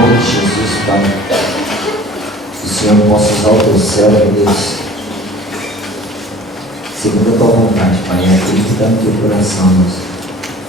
nome de Jesus, Pai, que o Senhor possa usar o teu servo, Deus, segundo a tua vontade, Pai, acreditando no teu coração, Deus,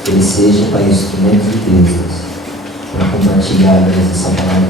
que ele seja, Pai, instrumento de Deus, Deus, para compartilhar, Deus, essa palavra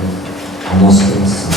ao nosso coração.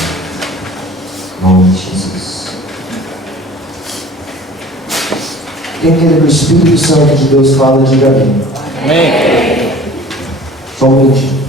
Em nome de Jesus. Quem quer que o Espírito Santo de Deus fala, diga amém. Amém. Somente.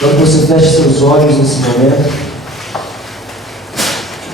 Quando você fecha seus olhos nesse momento,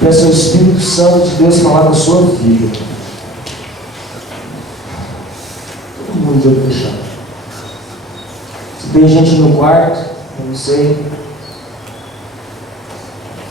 peça ao Espírito Santo de Deus falar com a sua vida. Todo mundo de olho fechado. Se tem gente no quarto, eu não sei.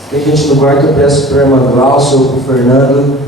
Se tem gente no quarto, eu peço para a irmã Glaucia ou para o Fernando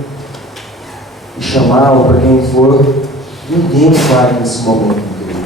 me chamar, ou para quem for. Ninguém no quarto nesse momento, querido.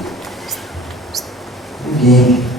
Ninguém.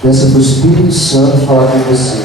Peça para o Espírito Santo falar com você.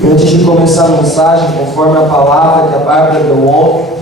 E antes de começar a mensagem, conforme a palavra que a Bárbara deu ontem,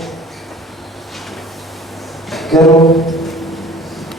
quero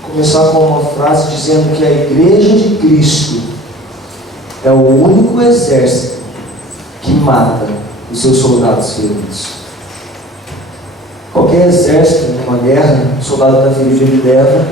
começar com uma frase dizendo que a Igreja de Cristo é o único exército que mata os seus soldados feridos. Qualquer exército, numa guerra, o soldado está ferido, ele leva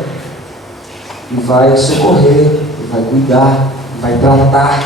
e vai socorrer, vai cuidar, vai tratar.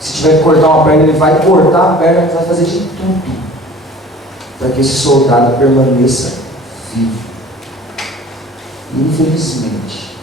Se tiver que cortar uma perna, ele vai cortar a perna, vai fazer de tudo para que esse soldado permaneça vivo. Infelizmente,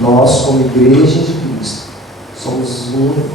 nós, como Igreja de Cristo, somos o único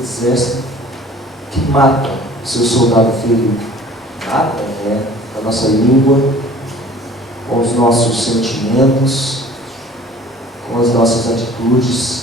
exército que mata o seu soldado ferido. Mata, com a nossa língua, com os nossos sentimentos, com as nossas atitudes.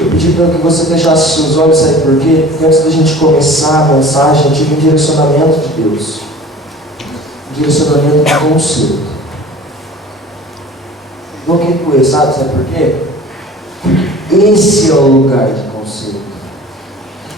Eu pedi para que você fechasse seus olhos, sabe por quê? Porque antes da gente começar a mensagem, eu tive um direcionamento de Deus. Um direcionamento de conselho. Vou concluir, sabe por quê? Esse é o lugar de conselho.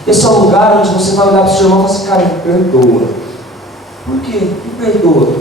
Esse é o lugar onde você vai olhar para o seu irmão e falar assim: cara, me perdoa. Por quê? Me perdoa.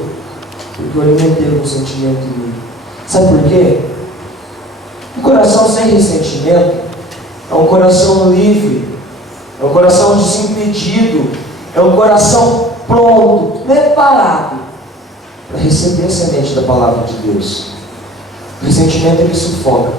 Porque eu alimentei um sentimento em mim. Sabe por quê? Um coração sem ressentimento é um coração livre, é um coração desimpedido, é um coração pronto, preparado para receber a semente da palavra de Deus. O ressentimento ele sufoca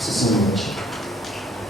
essa semente.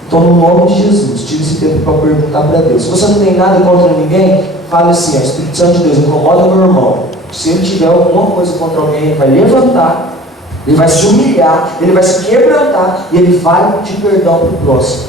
Então, no nome de Jesus, tire esse tempo para perguntar para Deus. Se você não tem nada contra ninguém, fale assim: ó, Espírito Santo de Deus, incomoda meu irmão. Se ele tiver alguma coisa contra alguém, ele vai levantar, ele vai se humilhar, ele vai se quebrantar e ele vai pedir perdão para o próximo.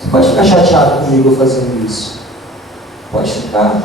Você pode ficar chateado comigo fazendo isso? Pode ficar.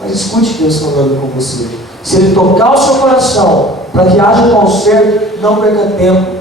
Mas escute Deus falando com você. Se ele tocar o seu coração para que haja conserto, não perca tempo.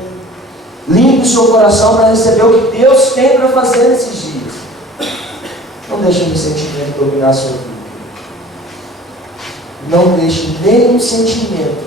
Limpe o seu coração para receber o que Deus tem para fazer nesses dias. Não deixe o ressentimento dominar a sua vida. Não deixe nenhum sentimento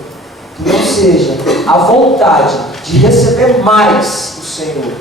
que não seja a vontade de receber mais do Senhor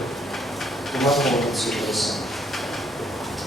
tomar conta do seu coração.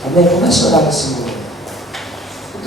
Amém? Comece a orar nesse momento.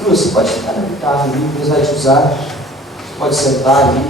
Você pode ficar na guitarra ali, Deus vai te usar. Você pode sentar ali.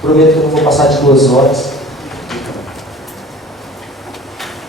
Prometo que eu não vou passar de 2 horas.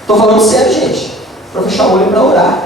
Estou falando sério, gente. Para fechar o olho para orar.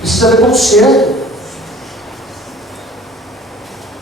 Precisa ver conserto.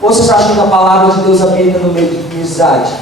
Ou vocês acham que a palavra de Deus habita no meio de inimizade?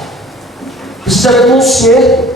Precisa ver conserto.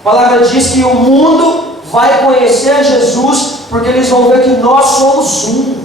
A palavra diz que o mundo vai conhecer Jesus porque eles vão ver que nós somos um.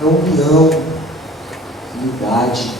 É união, unidade.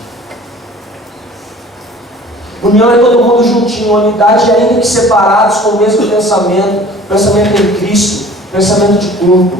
União é todo mundo juntinho. Unidade é ainda que separados com o mesmo pensamento. Pensamento em Cristo, pensamento de corpo.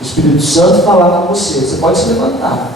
O Espírito Santo falar com você. Você pode se levantar.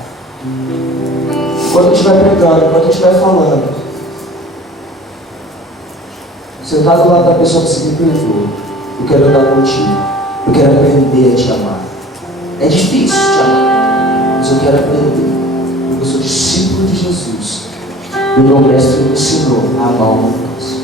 Enquanto eu estiver pregando, enquanto eu estiver falando. Você está do lado da pessoa que se me perdoa. Eu quero andar contigo. Eu quero aprender a te amar. É difícil te amar, mas eu quero aprender. Eu sou discípulo de Jesus. E o meu mestre me ensinou a amar o meu próximo.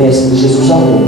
mestre, Jesus amou.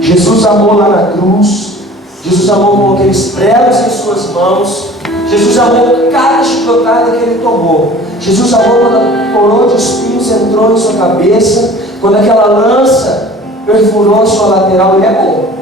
Jesus amou lá na cruz. Jesus amou com aqueles pregos em suas mãos. Jesus amou cada chicotada que ele tomou. Jesus amou quando a coroa de espinhos entrou em sua cabeça, quando aquela lança perfurou a sua lateral. Ele amou.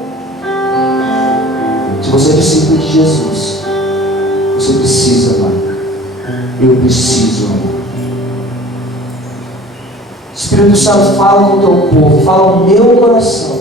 Se você é discípulo de Jesus, você precisa amar. Eu preciso amar. Espírito Santo, fala com o teu povo, fala ao meu coração.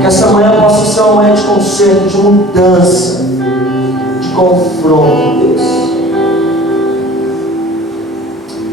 Que essa manhã possa ser uma manhã de conserto, de mudança, de confronto, Deus.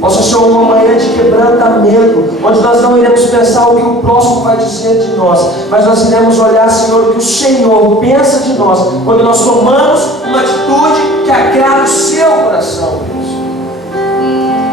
Possa ser uma manhã de quebrantamento, onde nós não iremos pensar o que o próximo vai dizer de nós, mas nós iremos olhar, Senhor, o que o Senhor pensa de nós, quando nós tomamos uma atitude que agrada o seu coração, Deus.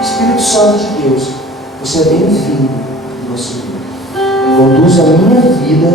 Espírito Santo de Deus, você é bem-vindo no nosso mundo. Conduz a minha vida,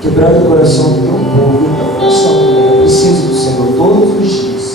quebrando o coração do meu povo e o teu coração também. Eu preciso do Senhor todos os dias.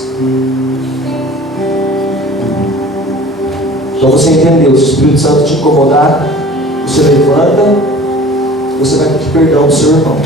Então você entendeu, se o Espírito Santo te incomodar, você levanta, você vai pedir perdão ao seu irmão.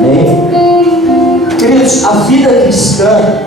Amém? Queridos, a vida cristã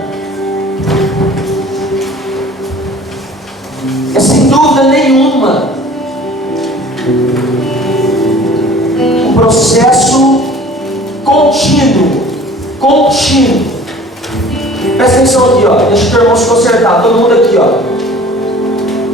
é sem dúvida nenhuma um processo contínuo. Presta atenção aqui, ó. Deixa o teu irmão se consertar. Todo mundo aqui, ó.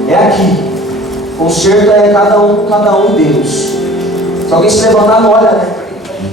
É aqui. Conserto é cada um Deus. Se alguém se levantar, não olha, né?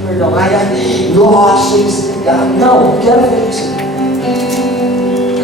Perdão. Ai, nossa, isso é legal. Não quero ver isso.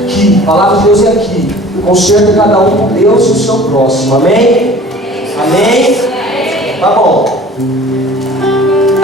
Aqui. A palavra de Deus é aqui. O conserto é cada um com Deus e o seu próximo. Amém? Amém? Tá bom.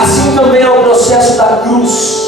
Assim também é o processo da cruz.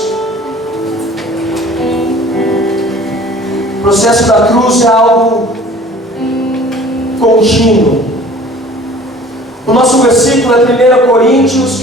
O processo da cruz é algo contínuo. O nosso versículo é 1 Coríntios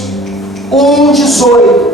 1,18.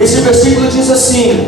Esse versículo diz assim: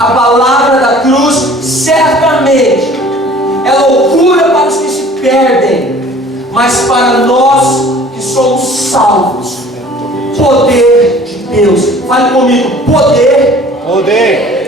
a palavra da cruz certamente é loucura para os que se perdem, mas para nós que somos salvos, poder de Deus. Fale comigo, poder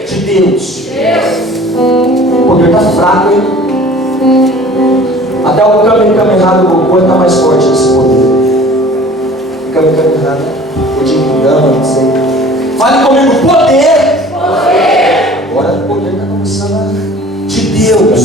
de Deus. O poder está fraco, hein? Até o Kamehameha do Goku está mais forte nesse poder. O Kamehameha, o de engano, não sei. Fale comigo, poder. Agora o poder está começando de Deus.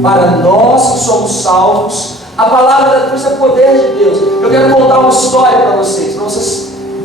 Para nós que somos salvos, a palavra da cruz é poder de Deus. Eu quero contar uma história para vocês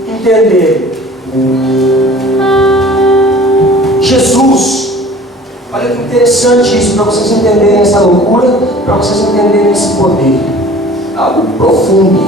entenderem. Jesus, olha que interessante isso, para vocês entenderem essa loucura, para vocês entenderem esse poder, algo profundo.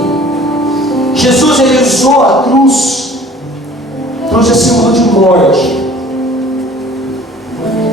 Jesus, ele usou a cruz. Cruz é símbolo de morte.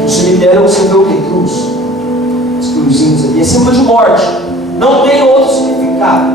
No cemitério você vê o que? Cruz. As cruzinhas aqui, é símbolo de morte. Não tem outro significado.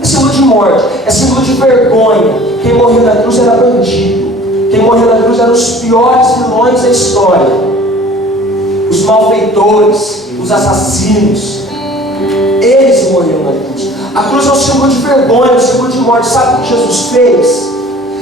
É símbolo de morte, é símbolo de vergonha. Quem morreu na cruz era bandido. Quem morreu na cruz eram os piores vilões da história. Os malfeitores, os assassinos. Eles morreram na cruz. A cruz é um símbolo de vergonha, um símbolo de morte. Sabe o que Jesus fez?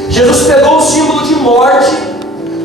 Jesus pegou um símbolo de morte,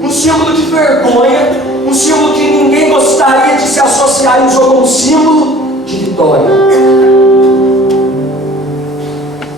um símbolo de vergonha, um símbolo que ninguém gostaria de se associar e usou como símbolo de vitória.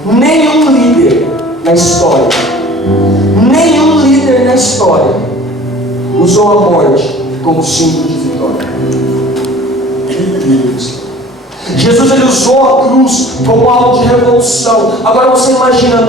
Nenhum líder na história usou a morte como símbolo de vitória. Jesus, ele usou a cruz como algo de revolução. Agora você imagina,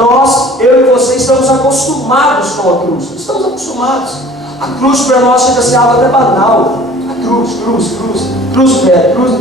eu e você estamos acostumados com a cruz. Estamos acostumados. A cruz para nós chega a ser algo até banal. A cruz, velho, cruz.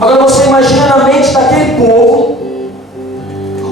Agora você imagina na mente daquele povo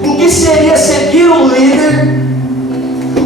o que seria seguir um líder,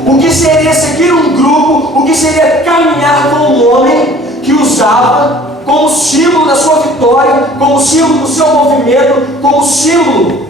o que seria seguir um grupo, o que seria caminhar com um homem que usava como símbolo da sua vitória, como símbolo do seu movimento, como símbolo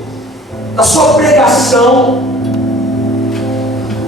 da sua pregação,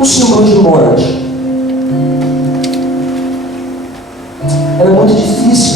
um símbolo de morte. Era muito difícil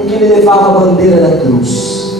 em que ele levava a bandeira da cruz.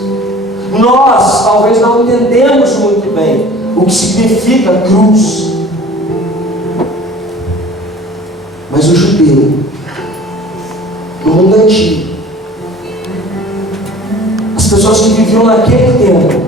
Nós talvez não entendemos muito bem o que significa cruz, mas o judeu, no mundo antigo, as pessoas que viviam naquele tempo,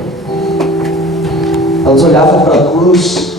elas olhavam para a cruz,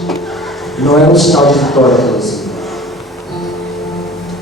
não era um sinal de vitória para elas,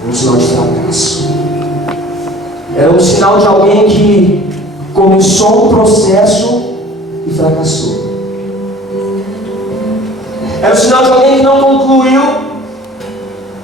era um sinal de fracasso. Era um sinal de alguém que começou um processo e fracassou. Era um sinal de alguém que não concluiu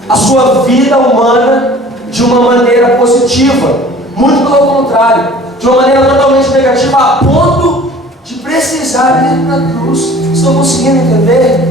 a sua vida humana de uma maneira positiva. Muito pelo contrário, de uma maneira totalmente negativa, a ponto de precisar ir na cruz. Estão conseguindo entender?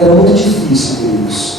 Era muito difícil ver isso.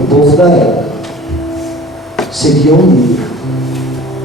O povo da época seguia um líder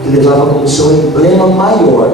que levava como seu emblema maior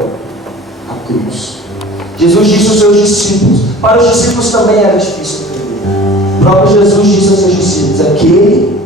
a cruz. Jesus disse aos seus discípulos, para os discípulos também era difícil entender. O próprio Jesus disse aos seus discípulos: aquele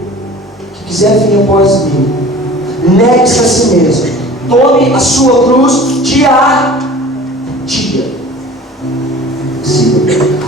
que quiser vir após mim, negue-se a si mesmo, tome a sua cruz dia a dia.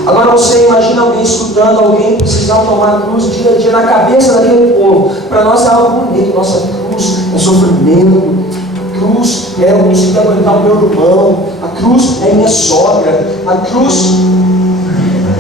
Agora você imagina alguém escutando alguém precisar tomar a cruz dia a dia na cabeça daquele povo. Para nós é algo bonito. Nossa, cruz é sofrimento, a cruz é eu conseguir aguentar o meu irmão, a cruz é minha sogra, a cruz.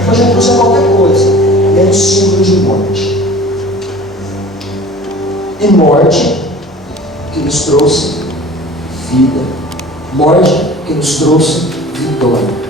Mas a cruz é qualquer coisa, é um símbolo de morte. E morte que nos trouxe vida, morte que nos trouxe vitória.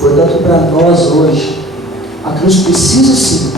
Portanto, para nós hoje, a cruz precisa sim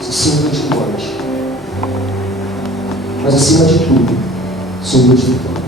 ser símbolo de morte, mas acima de tudo, símbolo de vitória.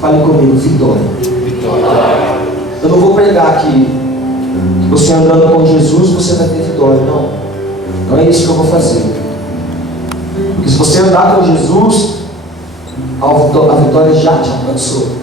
Fale comigo, vitória. Vitória. Eu não vou pregar que você andando com Jesus, você vai ter vitória. Não. Não é isso que eu vou fazer. Porque se você andar com Jesus, a vitória já te alcançou.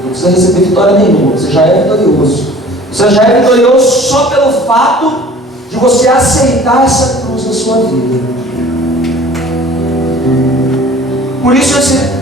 Não precisa receber vitória nenhuma, você já é vitorioso. Você já é vitorioso só pelo fato de você aceitar essa cruz na sua vida.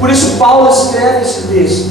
Por isso Paulo escreve esse texto.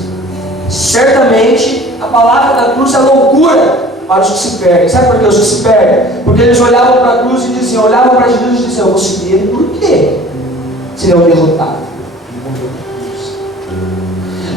Certamente a palavra da cruz é loucura para os que se perdem. Sabe por que os que se perdem? Porque eles olhavam para a cruz e diziam, olhavam para Jesus e diziam, eu vou seguir ele por quê? Se ele é um derrotado.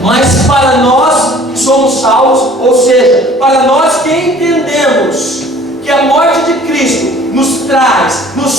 Mas para nós que somos salvos, ou seja, para nós que entendemos que a morte de Cristo nos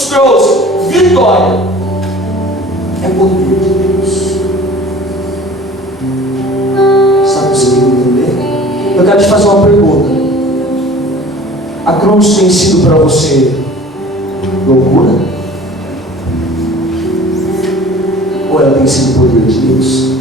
trouxe vitória, é poder de Deus. Está conseguindo entender? Eu quero te fazer uma pergunta. A cruz tem sido para você loucura? Ou ela tem sido o poder de Deus?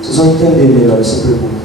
Vocês vão entender melhor essa pergunta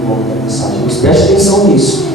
no longo da mensagem. Mas preste atenção nisso.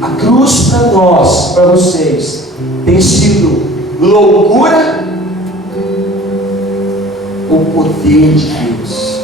A cruz para nós, para vocês, tem sido loucura ou poder de Deus?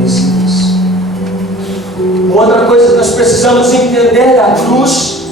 Pense nisso. Uma outra coisa que nós precisamos entender da cruz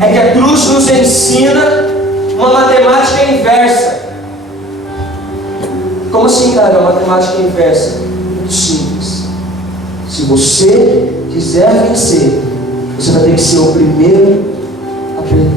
é que a cruz nos ensina uma matemática inversa. Como assim, cara? A matemática inversa? Muito simples. Se você quiser vencer, você vai ter que ser o primeiro a perder.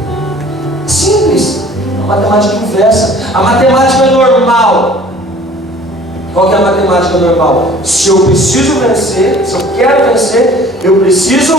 Simples. A matemática inversa. A matemática normal. Qual que é a matemática normal? Se eu preciso vencer, se eu quero vencer, eu preciso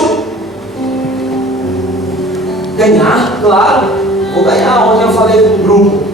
ganhar, claro. Vou ganhar. Ontem eu falei no grupo.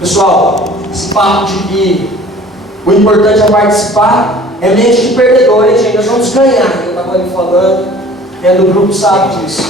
Pessoal, esse papo de que o importante é participar é mente de perdedor, hein, gente? Nós vamos ganhar. Eu estava ali falando, quem é do grupo sabe disso.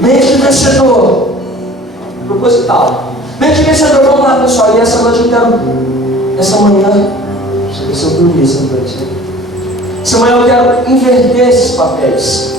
Mente de vencedor, proposital. Mente de vencedor, vamos lá, pessoal. E essa noite eu quero, essa manhã, deixa eu ver se eu dormi essa noite. Essa manhã eu quero inverter esses papéis.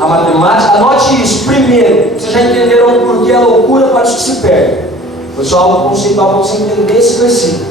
A matemática, anote isso. Primeiro, vocês já entenderam o porquê a loucura para os que se perdem. Foi só algo conceitual para você entender esse versículo.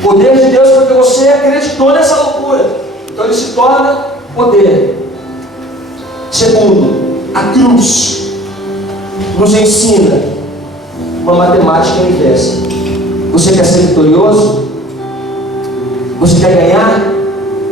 Poder de Deus porque você acreditou nessa loucura. Então ele se torna poder. Segundo, a cruz nos ensina uma matemática inversa. Você quer ser vitorioso? Você quer ganhar?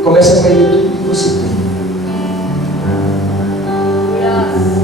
Comece a perder tudo que você tem.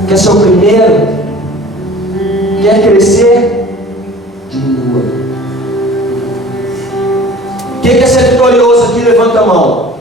Quer ser o primeiro? Quer crescer? Diminua. Quem quer ser vitorioso aqui, levanta a mão.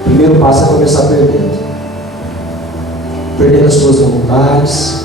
O primeiro passo é começar perdendo. Perdendo as suas vontades,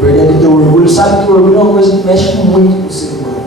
perdendo o teu orgulho. Sabe que o orgulho é uma coisa que mexe muito com o ser humano.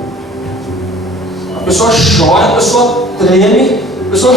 A pessoa chora, a pessoa treme, a pessoa...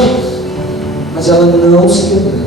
mas ela não se quebranta.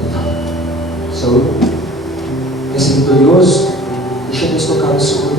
Seu quer ser vitorioso? Deixa Deus tocar no seu orgulho.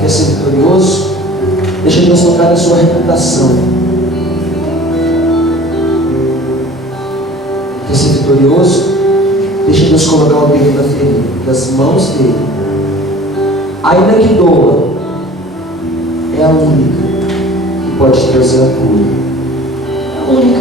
Quer ser vitorioso? Deixa Deus tocar na sua reputação. Quer ser vitorioso? Deixa Deus colocar o dedo na ferida, nas mãos dele. Ainda que doa, é a única que pode trazer a cura. É a única.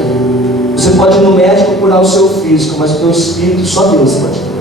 Você pode ir no médico curar o seu físico, mas o teu espírito só Deus pode curar.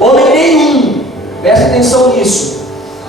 Homem nenhum, presta atenção nisso,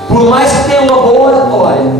por mais que tenha uma boa oratória,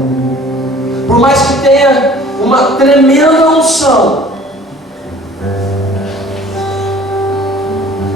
por mais que tenha uma tremenda unção,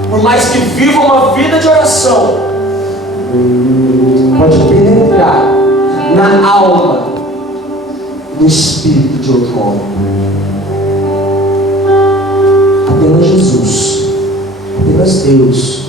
por mais que viva uma vida de oração, pode penetrar na alma, no espírito de outro homem. Apenas Jesus, apenas Deus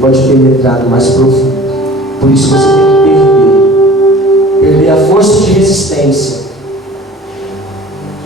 pode penetrar no mais profundo. Por isso você tem que perder a força de resistência,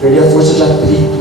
perder a força de atrito,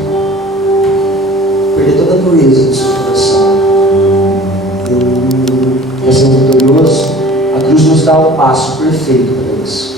perder toda a dureza do seu coração. Quer ser vitorioso? A cruz nos dá o passo perfeito para isso.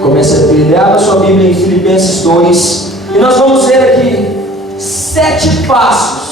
Comece a trilhar. Abra sua Bíblia em Filipenses 2 e nós vamos ver aqui 7 passos.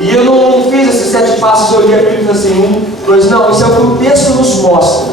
E eu não fiz esses 7 passos, eu li a Bíblia assim, 1, 2, não, isso é o que o texto nos mostra.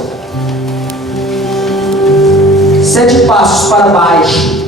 7 passos para baixo,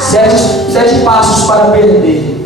7 passos para perder.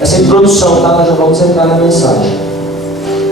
Essa é a introdução, tá? Nós já vamos entrar na mensagem.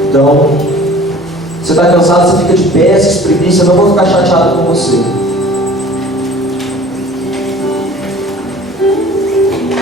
Então, você está cansado, você fica de pé, se espreguiça, eu não vou ficar chateado com você.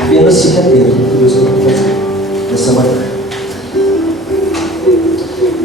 Apenas fique atento no que Deus vai fazer nessa manhã.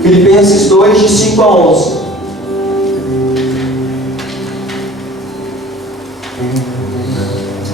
Filipenses 2, de 5 a 11.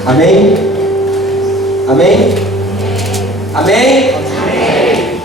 Amém? Amém? Amém? Amém.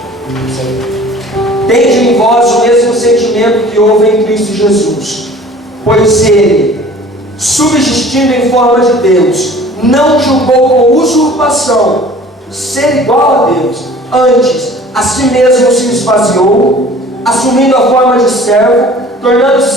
Tende em vós o mesmo sentimento que houve em Cristo Jesus, pois Ele, subsistindo em forma de Deus, não julgou com usurpação ser igual a Deus. Antes, a si mesmo se esvaziou, assumindo a forma de servo, tornando-se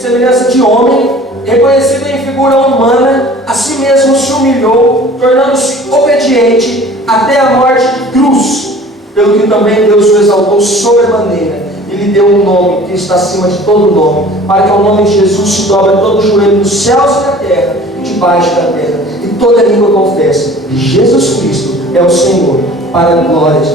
semelhança de homem, reconhecido em figura humana, a si mesmo se humilhou, tornando-se obediente até a morte de cruz, pelo que também Deus o exaltou sobremaneira e lhe deu um nome que está acima de todo nome, para que ao nome de Jesus se dobre todo o joelho nos céus e na terra e debaixo da terra, e toda língua confesse que Jesus Cristo é o Senhor, para a glória de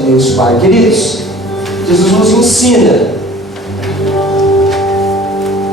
Deus Pai. Queridos, Jesus nos ensina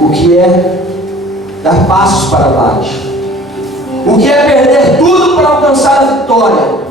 o que é dar passos para baixo, o que é perder tudo para alcançar a vitória,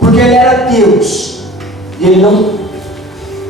porque Ele era Deus e Ele não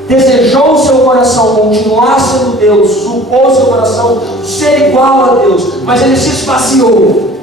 desejou o seu coração continuar sendo Deus, usurpou o seu coração ser igual a Deus, mas Ele se esvaziou,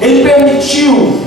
Ele permitiu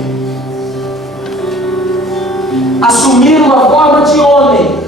assumir uma forma de homem,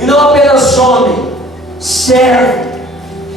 e não apenas homem, servo.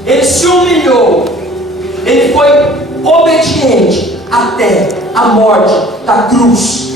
Ele se humilhou, Ele foi obediente até a morte da cruz.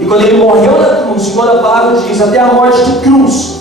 E quando Ele morreu na cruz, e quando a palavra diz até a morte de cruz,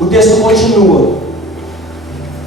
o texto continua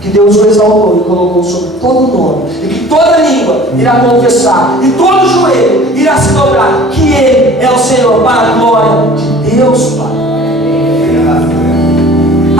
que Deus o exaltou e colocou sobre todo nome, e que toda língua irá confessar, e todo joelho irá se dobrar, que Ele é o Senhor, para a glória de Deus Pai.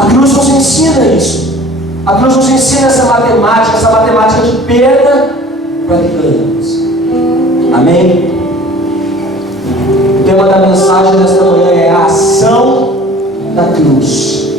A cruz nos ensina isso. A cruz nos ensina essa matemática de perda para que ganhamos. Amém? O tema da mensagem desta manhã é a ação da cruz.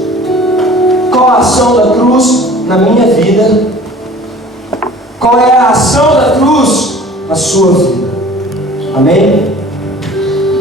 Qual a ação da cruz na minha vida? Qual é a ação da cruz na sua vida? Amém?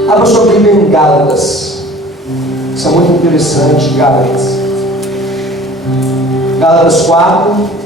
Abra sua Bíblia em Gálatas. Isso é muito interessante, Gálatas. Gálatas 4.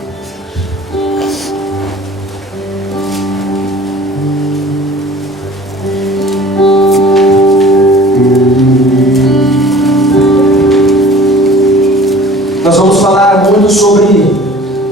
Nós vamos falar muito sobre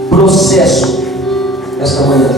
processo esta manhã.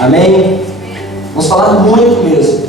Amém? Vamos falar muito mesmo.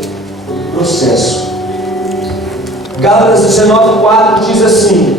Processo. Gálatas 19:4 diz assim.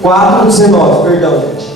4:19, perdão, gente.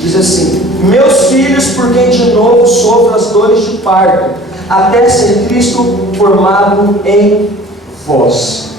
Diz assim: meus filhos, por quem de novo sofro as dores de parto, até ser Cristo formado em vós.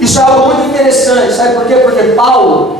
Isso é algo muito interessante, sabe por quê? Porque Paulo,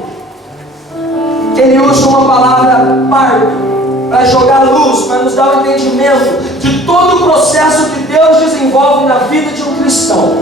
ele usa uma palavra parto para jogar luz, para nos dar o entendimento de todo o processo que Deus desenvolve na vida de um cristão.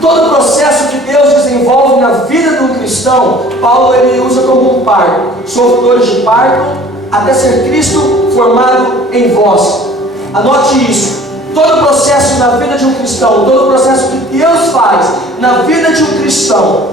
Todo o processo que Deus desenvolve na vida de um cristão, Paulo ele usa como um parto. Sofro dores de parto, até ser Cristo formado em vós. Anote isso. Todo o processo na vida de um cristão, todo o processo que Deus faz na vida de um cristão,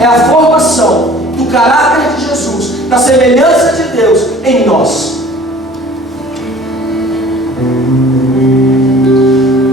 é a formação do caráter de Jesus, da semelhança de Deus em nós.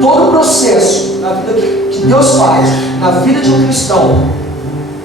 Todo o processo na vida que Deus faz na vida de um cristão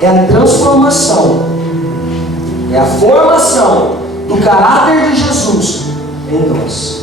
é a transformação, é a formação do caráter de Jesus em nós.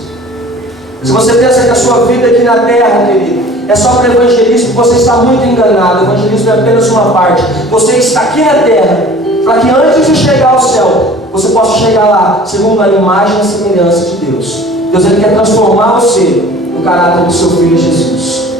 Se você pensa que a sua vida aqui na terra, querido, é só para evangelismo, você está muito enganado. O evangelismo é apenas uma parte. Você está aqui na terra para que antes de chegar ao céu, você possa chegar lá segundo a imagem e a semelhança de Deus. Deus ele quer transformar você no caráter do seu Filho Jesus.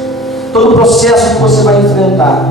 Todo o processo que você vai enfrentar.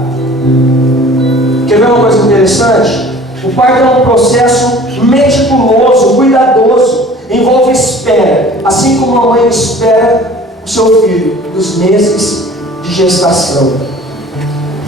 Quer ver uma coisa interessante? O parto é um processo meticuloso, cuidadoso. Envolve espera, assim como a mãe espera o seu filho nos meses de gestação.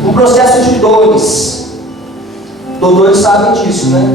Um processo de dores. Doutores sabem disso, né?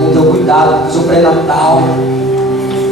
Tem que ter cuidado, fazer o pré-natal.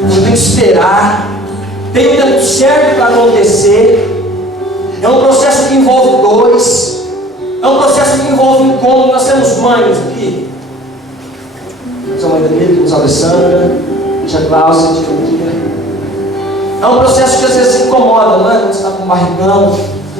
Você tem que esperar. Tem o tempo certo para acontecer. É um processo que envolve dores. É um processo que envolve incômodo. Nós temos mães aqui. Temos a mãe da Miriam, temos a Alessandra, tia Cláudia, tia Lídia. É um processo que às vezes se incomoda, não é? Quando você está com um barrigão.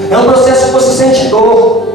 É um processo que você sente dor.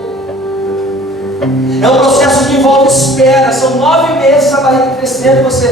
É um processo que envolve espera. São 9 meses a barriga crescendo. Você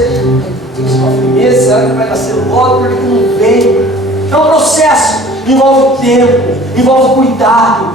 tem os 9 meses, será que vai nascer logo? Porque não vem. É um processo que envolve tempo, envolve cuidado.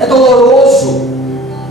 É doloroso,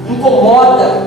incomoda.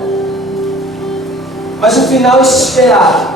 Mas o final esperado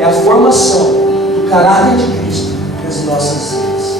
é a formação do caráter de Cristo nas nossas vidas.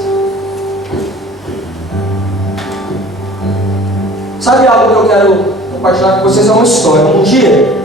Sabe algo que eu quero compartilhar com vocês? É uma história. Um dia,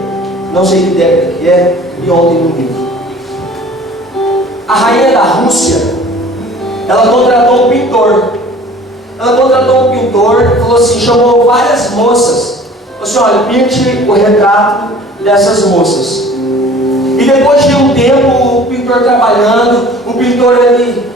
não sei que década que é, e ontem no livro, a rainha da Rússia, ela contratou um pintor. Ela contratou um pintor, falou assim, chamou várias moças, falou assim, olha, pinte o retrato dessas moças. E depois de um tempo, o pintor trabalhando, o pintor ali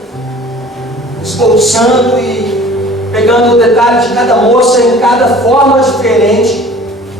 esboçando e pegando o detalhe de cada moça em cada forma diferente,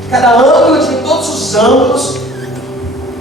cada ângulo, de todos os ângulos,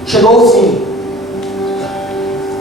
chegou ao fim.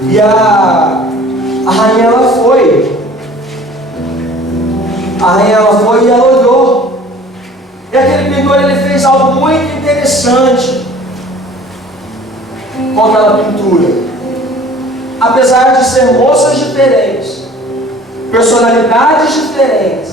E a rainha ela foi. A rainha ela foi e ela olhou. E aquele pintor ele fez algo muito interessante com aquela pintura. Apesar de ser moças diferentes, personalidades diferentes,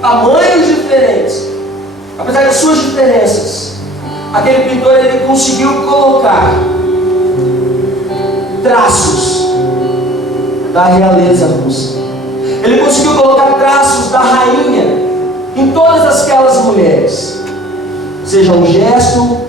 tamanhos diferentes, apesar de suas diferenças, aquele pintor ele conseguiu colocar traços da realeza russa. Ele conseguiu colocar traços da rainha Seja um gesto,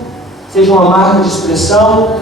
seja uma marca de expressão,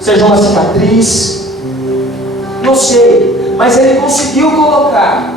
seja uma cicatriz, não sei, mas ele conseguiu colocar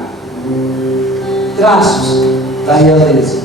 traços da realeza.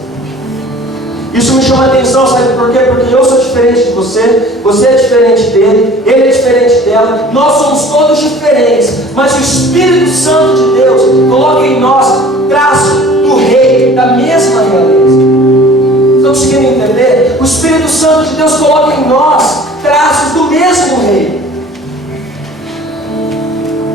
Isso me chama a atenção, sabe por quê? Porque eu sou diferente de você, você é diferente dele, ele é diferente dela, nós somos todos diferentes, mas o Espírito Santo de Deus coloca em nós traços do rei, da mesma realeza. Estão conseguindo entender? O Espírito Santo de Deus coloca em nós traços do mesmo rei.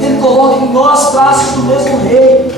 Ele coloca em nós traços do mesmo rei,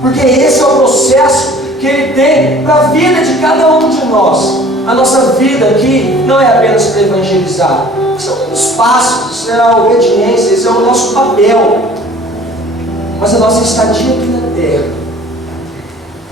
porque esse é o processo que Ele tem para a vida de cada um de nós. A nossa vida aqui não é apenas para evangelizar, são os passos, isso é a obediência, esse é o nosso papel. Mas a nossa estadia aqui na terra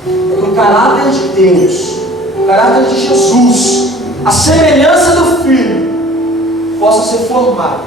é que o caráter de Deus, o caráter de Jesus, a semelhança do Filho, possa ser formado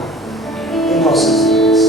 em nossas vidas.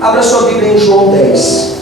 Abra sua Bíblia em João 10.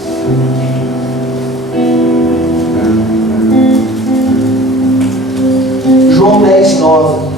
João 10, 9.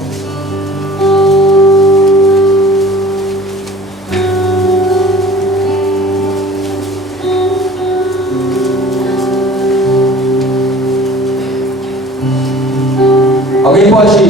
Alguém pode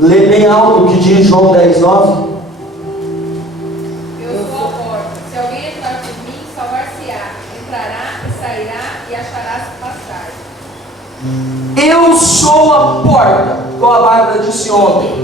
ler bem alto o que diz João 10, 9? Eu sou a porta. Se alguém entrar por mim, salvar-se-á. Entrará e sairá e achará passagem. Eu sou a porta, como a Bárbara disse ontem.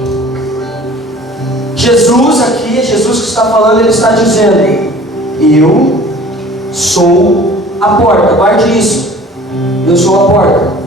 Jesus aqui, Jesus que está falando, ele está dizendo: eu sou a porta. Guarde isso. Eu sou a porta.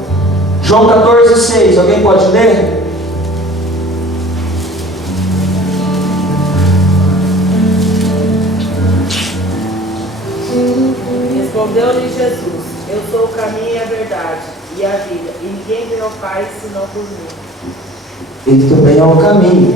João 14, 6. Alguém pode ler? Respondeu-lhe Jesus: eu sou o caminho e a verdade e a vida, e ninguém vem ao Pai senão por mim. Ele também é o caminho.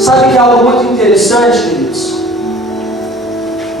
Sabe que é algo muito interessante, queridos?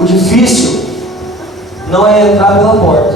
O difícil não é entrar pela porta.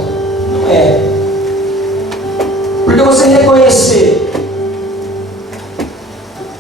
Não é. Porque você reconhecer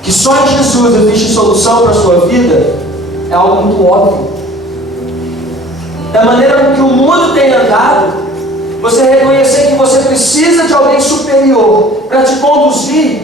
que só em Jesus existe solução para a sua vida é algo muito óbvio. Da maneira com que o mundo tem andado, você reconhecer que você precisa de alguém superior para te conduzir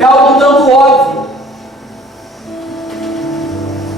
é algo tanto óbvio.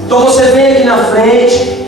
Então você vem aqui na frente,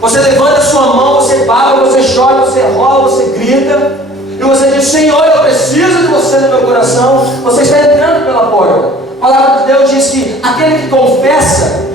você levanta a sua mão, você baba, você chora, você rola, você grita, e você diz: Senhor, eu preciso de você no meu coração. Você está entrando pela porta. A palavra de Deus diz que aquele que confessa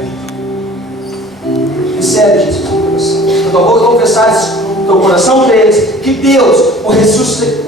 recebe Jesus no coração. Então vou confessar isso no teu coração, creres que Deus o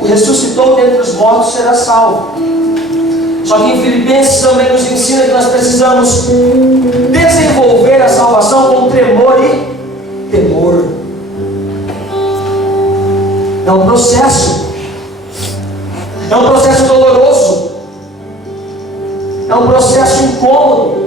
ressuscitou dentre os mortos, será salvo. Só que em Filipenses também nos ensina que nós precisamos desenvolver a salvação com tremor e temor. É um processo. É um processo doloroso. É um processo incômodo.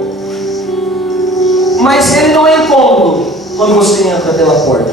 Mas ele não é incômodo quando você entra pela porta.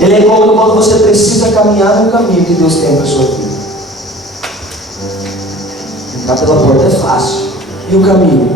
Ele é incômodo quando você precisa caminhar no caminho que Deus tem para a sua vida. Entrar pela porta é fácil. E o caminho?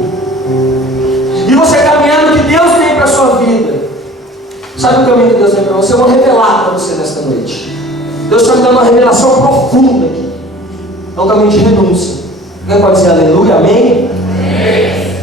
E você caminhar no que Deus tem para a sua vida. Sabe o caminho que Deus tem para você? Eu vou revelar para você nesta noite. Deus está me dando uma revelação profunda aqui. É um caminho de renúncia. Alguém pode dizer aleluia, amém? Amém.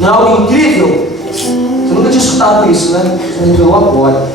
Não é algo incrível? Você nunca tinha escutado isso, né? Você revelou agora.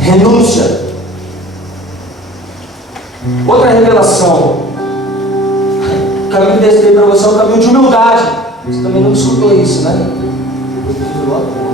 Renúncia. Outra revelação. O caminho que Deus tem para você é um caminho de humildade. Você também não escutou isso, né? Ele revelou agora.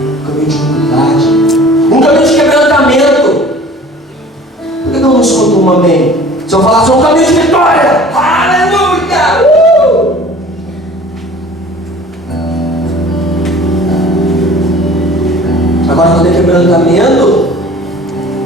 Um caminho de humildade. Um caminho de quebrantamento. Por que eu não escuto um amém? Se eu falar só um caminho de vitória, aleluia! Agora, quando é quebrantamento,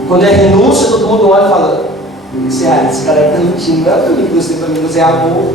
quando é renúncia, todo mundo olha e fala: esse cara é mentindo, não é o caminho que Deus tem para mim, Deus é amor.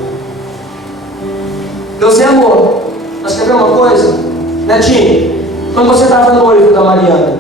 Deus é amor. Mas quer ver uma coisa? Netinho, quando você estava noivo da Mariana,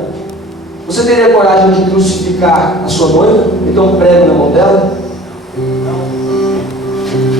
Você teria coragem de crucificar a sua noiva e ter um prego na mão dela?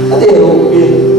Cadê o Pedro?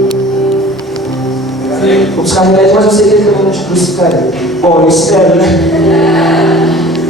Vou buscar remédio, mas eu sei que ele também não te crucificaria. Bom, eu espero, né?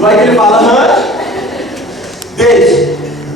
Vai que ele fala, Deus,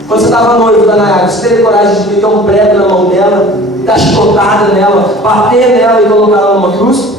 quando você estava noivo da Nayara, você teria coragem de meter um prego na mão dela, dar chicotada nela, bater nela e colocar ela numa cruz?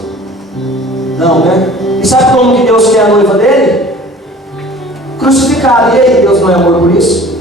Não, né? E sabe como que Deus quer a noiva dele? Crucificada. E aí, Deus não é amor por isso?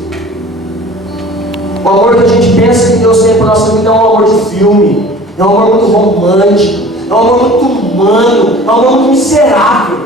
O amor que a gente pensa que Deus tem por nossa vida é um amor de filme, é um amor muito romântico, é um amor muito humano, é um amor muito miserável,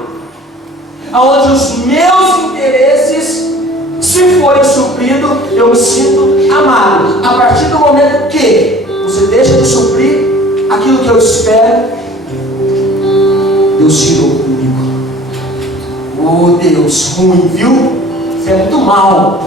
aonde os meus interesses, se forem supridos, eu me sinto amado. A partir do momento que você deixa de suprir aquilo que eu espero, Deus tirou comigo. Oh Deus, ruim, viu? Você é muito mal.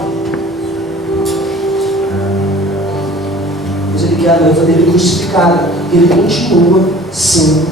Mas ele quer a noiva dele crucificada. Ele continua sendo.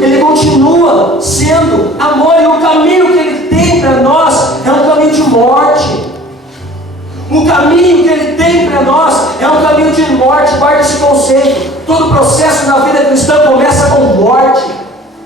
Ele continua sendo amor, e o caminho que ele tem para nós é um caminho de morte. O caminho que ele tem para nós é um caminho de morte. Guarde esse conceito. Todo processo na vida cristã começa com morte.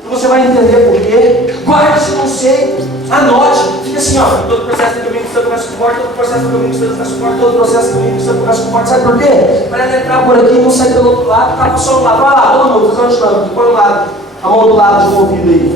E você vai entender por quê. Guarde esse conceito. Anote. Fica assim, ó. Todo processo do caminho cristã começa com morte. Todo processo do caminho cristã começa com morte. Todo processo do caminho cristã começa com morte. Sabe por quê? Para ele entrar por aqui e não sair pelo outro lado. Tá só um lado. Vai lá, todo mundo. Fazer um dinâmico. Põe um lado. A mão do lado de um ouvido aí.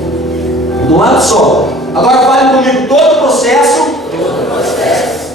Do lado só. Agora fale comigo. Todo processo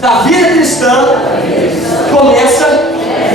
da vida cristã começa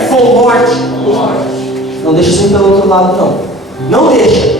com morte. Não deixa isso pelo outro lado, não. Não deixa.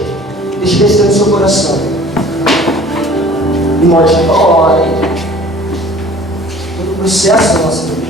Deixa descer no seu coração. E morte dói. Todo o processo da nossa vida.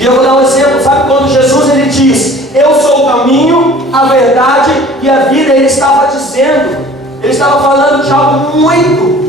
E eu vou dar um exemplo. Sabe quando Jesus ele diz: eu sou o caminho, a verdade e a vida? Ele estava dizendo, ele estava falando de algo muito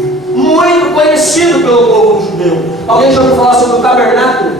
conhecido pelo povo judeu. Alguém já ouviu falar sobre o tabernáculo?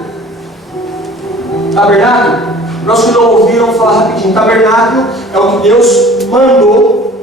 Tabernáculo? Nós que não ouviram, vou falar rapidinho. Tabernáculo é o que Deus mandou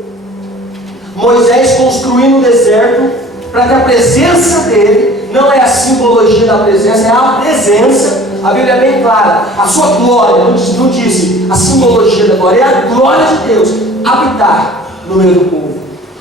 Moisés construir no deserto, para que a presença dele, não é a simbologia da presença, é a presença. A Bíblia é bem clara, a sua glória, não diz a simbologia da glória, é a glória de Deus habitar no meio do povo.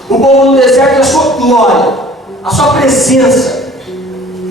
O povo no deserto é a sua glória, a sua presença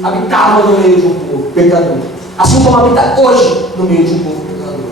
habitava no meio de um povo pecador, assim como habita hoje no meio de um povo pecador.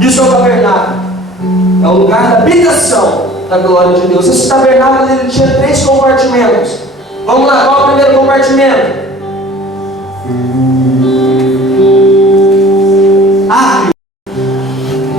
Isso é o tabernáculo, é o lugar da habitação da glória de Deus. Esse tabernáculo ele tinha 3 compartimentos. Vamos lá, qual é o primeiro compartimento?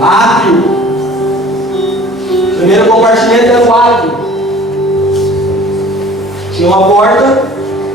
Átrio. O primeiro compartimento era o átrio. Tinha uma porta,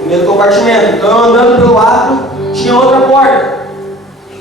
primeiro compartimento. Então eu andando pelo átrio, tinha outra porta.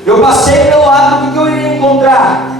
Eu passei pelo átrio, o que eu iria encontrar?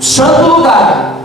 Santo lugar.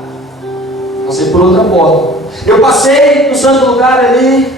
Passei por outra porta. Eu passei no santo lugar ali,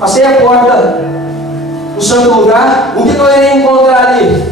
passei a porta do santo lugar. O que eu iria encontrar ali?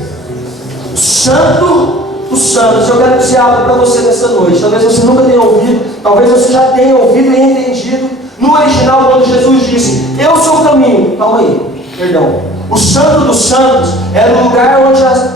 O Santo dos Santos. Eu quero dizer algo para você nessa noite. Talvez você nunca tenha ouvido, talvez você já tenha ouvido e entendido. No original, quando Jesus disse: eu sou o caminho. Calma aí, perdão. O Santo dos Santos era o lugar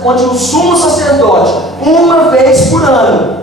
onde o sumo sacerdote, uma vez por ano,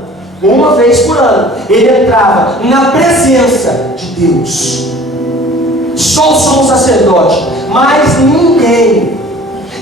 ele entrava na presença de Deus. Só o sumo sacerdote, mais ninguém.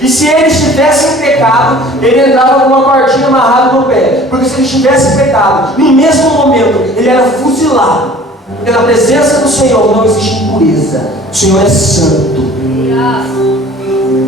E se ele estivesse em pecado, ele entrava com uma cordinha amarrada no pé. Porque se ele estivesse em pecado, no mesmo momento, ele era fuzilado. Porque na presença do Senhor não existe impureza. O Senhor é santo.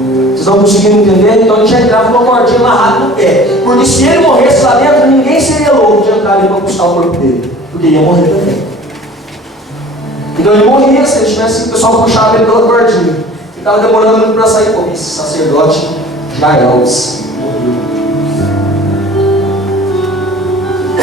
Vocês estão conseguindo entender? Então ele já entrava com uma cordinha amarrada no pé. Porque se ele morresse lá dentro, ninguém seria louco de entrar ali para buscar o corpo dele. Porque ia morrer também. Então ele morria se ele tivesse, o pessoal puxava ele pela cordinha. Estava demorando muito para sair. Pô, esse sacerdote já é o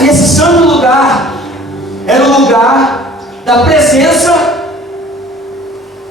E esse santo lugar era o lugar da presença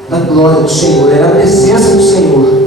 da glória do Senhor. Era a presença do Senhor.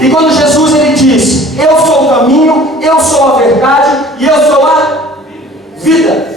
E quando Jesus ele diz: eu sou o caminho, eu sou a verdade e eu sou a vida.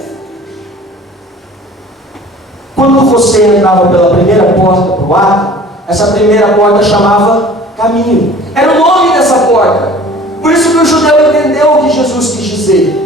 Quando você entrava pela primeira porta para o átrio, essa primeira porta chamava caminho. Era o nome dessa porta. Por isso que o judeu entendeu o que Jesus quis dizer.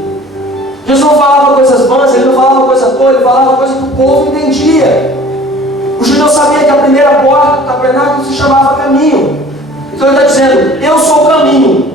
Jesus não falava coisas vãs, ele não falava coisa toda, ele falava coisa que o povo entendia. O judeu sabia que a primeira porta do tabernáculo se chamava caminho. Então ele está dizendo, eu sou o caminho,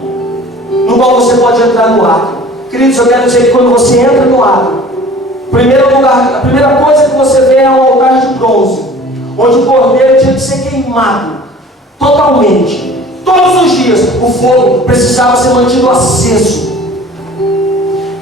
no qual você pode entrar no átrio. Queridos, eu quero dizer que quando você entra no átrio, primeiro lugar, a primeira coisa que você vê é um altar de bronze, onde o cordeiro tinha que ser queimado totalmente. Todos os dias o fogo precisava ser mantido aceso.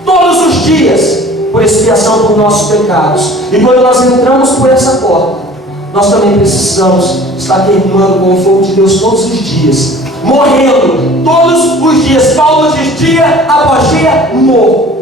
Todos os dias, por expiação por nossos pecados. E quando nós entramos por essa porta, nós também precisamos estar queimando com o fogo de Deus todos os dias, morrendo todos os dias. Paulo diz: dia após dia morro.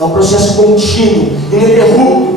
É um processo contínuo, ininterrupto.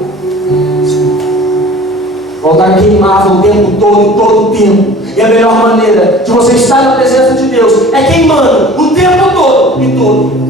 O altar queimava o tempo todo o tempo. E a melhor maneira de você estar na presença de Deus é queimando o tempo todo e todo.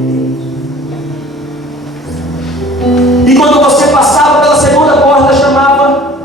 E quando você passava pela segunda porta, chamava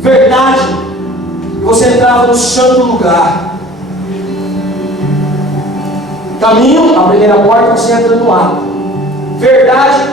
verdade, e você entrava no santo lugar. Caminho, a primeira porta, você entra no átrio. Verdade,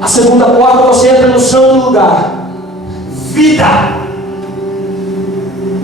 a segunda porta, você entra no santo lugar. Vida,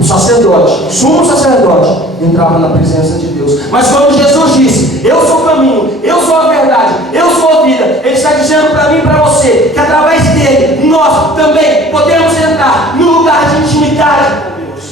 o sacerdote, o sumo sacerdote, entrava na presença de Deus. Mas quando Jesus disse: eu sou o caminho, eu sou a verdade, eu sou a vida, Ele está dizendo para mim e para você que através dele nós também podemos entrar no lugar de intimidade com Deus.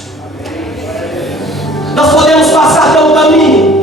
Nós podemos passar pelo caminho,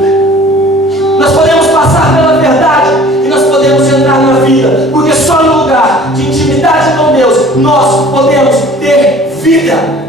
nós podemos passar pela verdade, e nós podemos entrar na vida, porque só no lugar de intimidade com Deus nós podemos ter vida.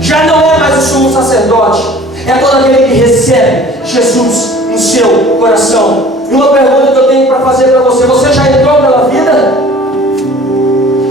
Já não é mais o sumo sacerdote, é todo aquele que recebe Jesus no seu coração. E uma pergunta que eu tenho para fazer para você: você já entrou pela vida?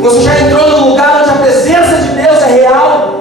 Você já entrou num lugar onde a presença de Deus é real?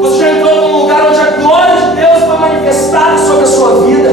Você já entrou num lugar onde a glória de Deus foi manifestada sobre a sua vida?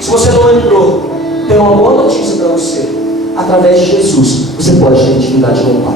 Se você não entrou, tem uma boa notícia para você: através de Jesus você pode ter intimidade com o Pai.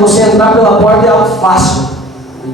Você entrar pela porta é algo fácil,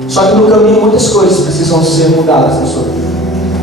só que no caminho muitas coisas precisam ser mudadas na sua vida.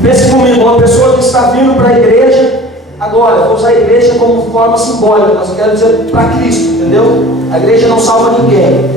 Pense comigo, uma pessoa que está vindo para a igreja agora, vou usar a igreja como forma simbólica, mas eu quero dizer para Cristo, entendeu? A igreja não salva ninguém,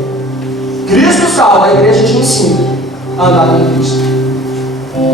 Cristo salva, a igreja te ensina a andar com Cristo.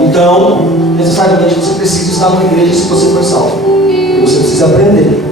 Então, necessariamente você precisa estar numa igreja se você for salvo. Você precisa aprender,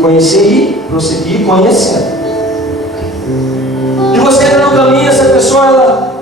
conhecer e prosseguir conhecendo. E você entra no caminho, essa pessoa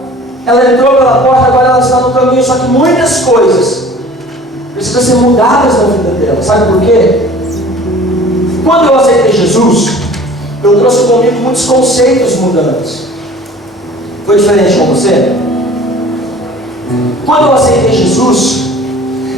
ela entrou pela porta, agora ela está no caminho, só que muitas coisas precisam ser mudadas na vida dela. Sabe por quê? Quando eu aceitei Jesus, eu trouxe comigo muitos conceitos mudantes. Foi diferente com você? Quando eu aceitei Jesus,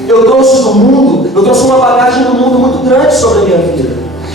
eu trouxe do mundo, eu trouxe uma bagagem do mundo muito grande sobre a minha vida.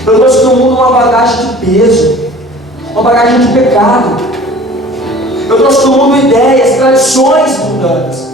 Eu trouxe do mundo uma bagagem de peso, uma bagagem de pecado. Eu trouxe do mundo ideias, tradições mundanas,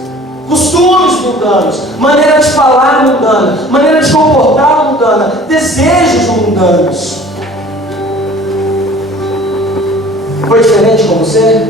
costumes mundanos, maneira de falar mundana, maneira de comportar mundana, desejos mundanos. Foi diferente com você?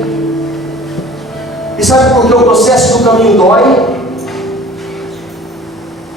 E sabe por que o processo do caminho dói?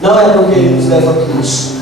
Não é porque ele nos leva a cruz,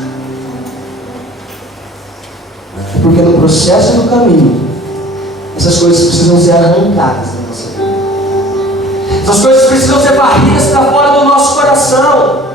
é porque no processo do caminho essas coisas precisam ser arrancadas da nossa vida. Essas coisas precisam ser varridas para fora do nosso coração.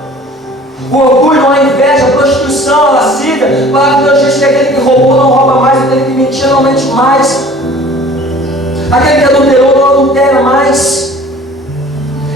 O orgulho, a inveja, a prostituição, a lascívia, a palavra de Deus diz que aquele que roubou não rouba mais, aquele que mentia não mente mais, aquele que adulterou não adultera mais.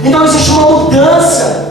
Então existe uma mudança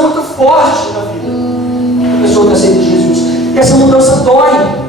muito forte na vida da pessoa que aceita Jesus. E essa mudança dói.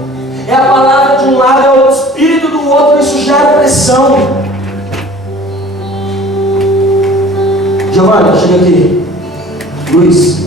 É a palavra de um lado, é o espírito do outro, isso gera pressão. Giovana, chega aqui. Luiz.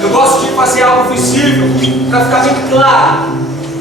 Eu gosto de fazer algo visível para ficar bem claro.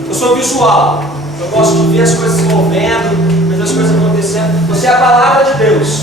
Eu sou visual. Eu gosto de ver as coisas se movendo, ver as coisas acontecendo. Você é a palavra de Deus.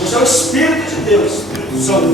Você é o Espírito de Deus. Espírito Santo,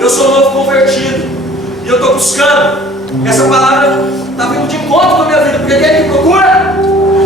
eu sou novo convertido. E eu estou buscando. Essa palavra está vindo de encontro com a minha vida. Porque aquele que procura,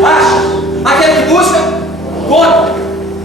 acha. Aquele que busca, encontra.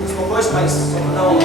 Mesma coisa, mas só para dar uma.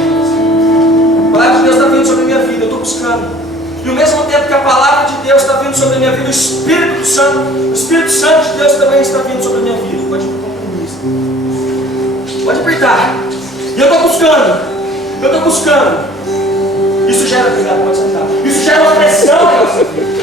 A palavra de Deus está vindo sobre a minha vida. Eu estou buscando. E ao mesmo tempo que a palavra de Deus está vindo sobre a minha vida, o Espírito Santo de Deus também está vindo sobre a minha vida. Pode me compreender. Pode apertar. E eu estou buscando. Eu estou buscando. Isso gera, obrigado, pode sentar. Isso gera uma pressão na nossa vida.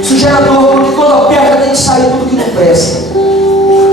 Isso gera dor, porque quando aperta tem que sair tudo que não presta.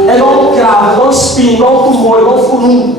É igual um cravo, igual um espinho, igual um tumor, igual um furúnculo.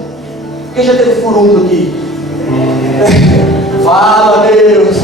Quem já teve furúnculo aqui? Fala, Deus.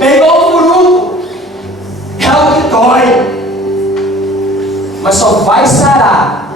É igual um furúnculo. É algo que dói. Mas só vai sarar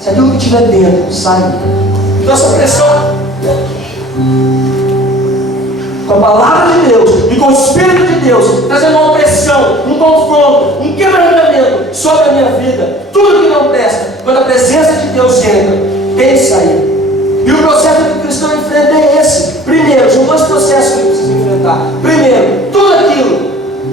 se aquilo que tiver dentro sair. Então essa pressão, com a palavra de Deus e com o Espírito de Deus, trazendo uma pressão, um confronto, um quebrantamento sobre a minha vida, tudo que não presta, quando a presença de Deus entra, tem que sair. E o processo que o cristão enfrenta é esse. Primeiro, são dois processos que ele precisa enfrentar. Primeiro, tudo aquilo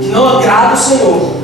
que não agrada o Senhor.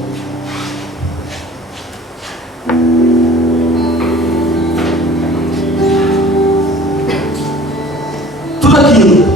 Tudo aquilo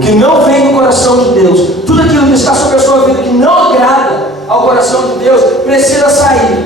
que não vem do coração de Deus, tudo aquilo que está sobre a sua vida que não agrada ao coração de Deus, precisa sair,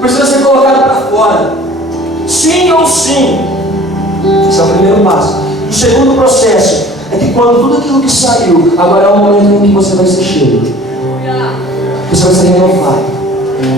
precisa ser colocado para fora. Sim ou sim. Esse é o primeiro passo. O segundo processo é que quando tudo aquilo que saiu, agora é o momento em que você vai ser cheio. Você vai ser renovado.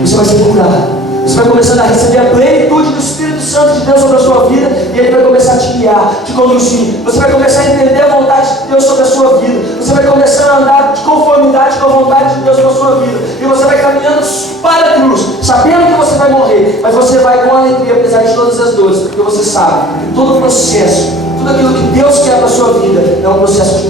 Você vai ser curado. Você vai começando a receber a plenitude do Espírito Santo de Deus sobre a sua vida, e Ele vai começar a te guiar, te conduzir. Você vai começar a entender a vontade de Deus sobre a sua vida. Você vai começar a andar de conformidade com a vontade de Deus para a sua vida. E você vai caminhando para a cruz, sabendo que você vai morrer, mas você vai com alegria, apesar de todas as dores, porque você sabe que todo o processo, tudo aquilo que Deus quer para a sua vida é um processo de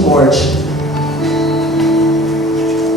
morte.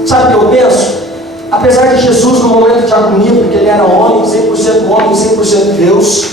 Sabe o que eu penso? Apesar de Jesus, no momento de agonia, porque ele era homem, 100% homem, 100% Deus,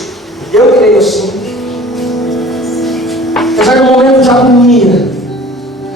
eu creio assim. Apesar do momento de agonia,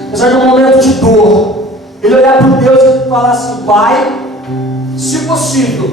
apesar do momento de dor, ele olhar para Deus e falar assim: Pai, se possível,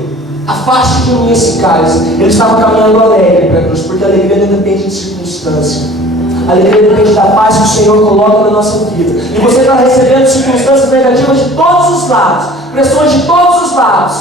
afaste de mim esse cálice. Ele estava caminhando alegre para a cruz, porque a alegria não depende de circunstância. A alegria depende da paz que o Senhor coloca na nossa vida. E você está recebendo circunstâncias negativas de todos os lados, pressões de todos os lados,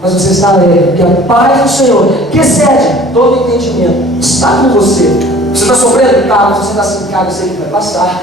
mas você está alegre, porque a paz do Senhor, que excede todo entendimento, está com você. Você está sofrendo? Tá, mas você está assim, cara, isso aí vai passar.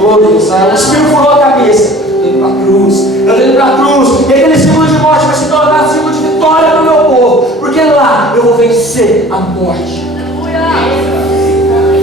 Oh Deus, o Espírito furou a cabeça. Eu estou indo para a cruz, eu estou indo para a cruz, e aquele símbolo de morte vai se tornar símbolo de vitória para o meu povo, porque lá eu vou vencer a morte.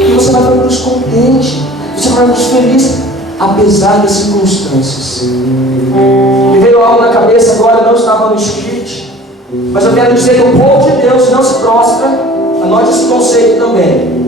E você vai para a cruz contente, você vai para a cruz feliz, apesar das circunstâncias. Me veio algo na cabeça agora, não estava no script, mas eu quero dizer que o povo de Deus não se prostra. Anote esse conceito também.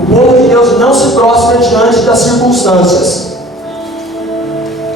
O povo de Deus não se prostra diante das circunstâncias.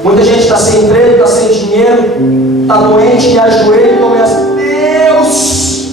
Muita gente está sem emprego, está sem dinheiro, está doente, e ajoelha e começa: Deus,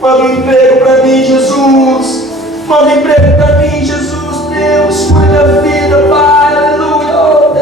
manda um emprego para mim, Jesus. Manda um emprego para mim, Jesus. Deus, cuida da vida, Pai, aleluia. Oh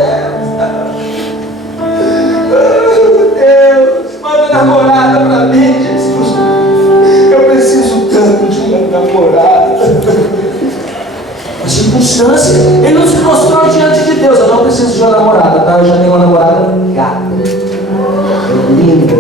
Deus, manda namorada para mim, Jesus. Eu preciso tanto de uma namorada. A circunstância, ele não se prostrou diante de Deus. Eu não preciso de uma namorada, tá? Eu já tenho uma namorada gata, linda.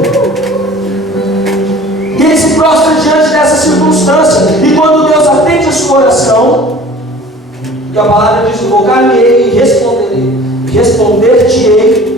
E ele se prostra diante dessa circunstância. E quando Deus atende a sua oração, e a palavra diz: invocar-me-ei e responderei, responder-te-ei.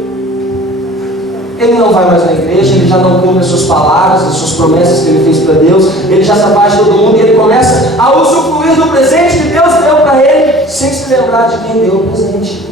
Ele não vai mais na igreja, ele já não cumpre as suas palavras, as suas promessas que ele fez para Deus, ele já se afasta de todo mundo, e ele começa a usufruir do presente que Deus deu para ele, sem se lembrar de quem deu o presente.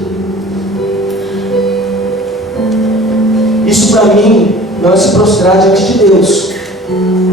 para mim não é se prostrar diante de Deus.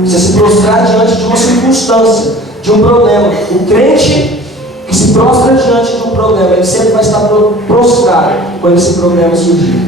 Isso é se prostrar diante de uma circunstância, de um problema. O crente que se prostra diante de um problema, ele sempre vai estar prostrado quando esse problema surgir.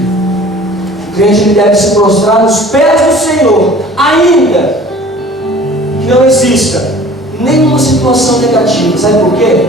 O crente ele deve se prostrar nos pés do Senhor, ainda que não exista nenhuma situação negativa. Sabe por quê?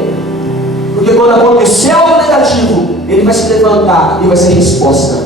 Porque quando acontecer algo negativo, ele vai se levantar e vai ser resposta.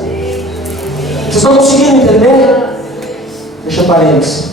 Vocês estão conseguindo entender? Fecha parênteses.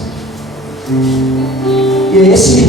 E é esse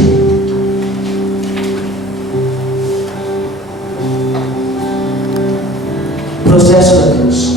processo da cruz.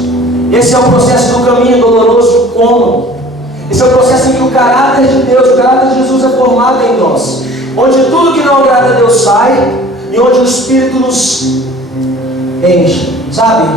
Esse é o processo do caminho doloroso. Como? Esse é o processo em que o caráter de Deus, o caráter de Jesus é formado em nós, onde tudo que não agrada a Deus sai e onde o Espírito nos enche. Sabe?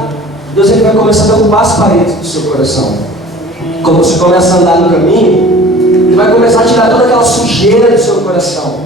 Deus ele vai começar a derrubar as paredes do seu coração. Quando você começa a andar no caminho, Ele vai começar a tirar toda aquela sujeira do seu coração.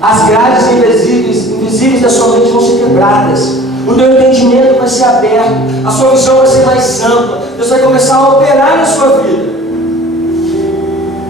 As grades invisíveis da sua mente vão ser quebradas. O teu entendimento vai ser aberto. A sua visão vai ser mais ampla. Deus vai começar a operar na sua vida.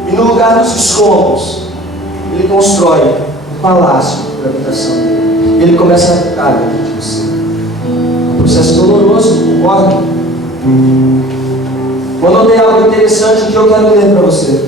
E no lugar dos escombros, Ele constrói um palácio para a habitação dele. Ele começa a habitar dentro de você. Um processo doloroso, concorda? Vou notei algo interessante que eu quero ler para você.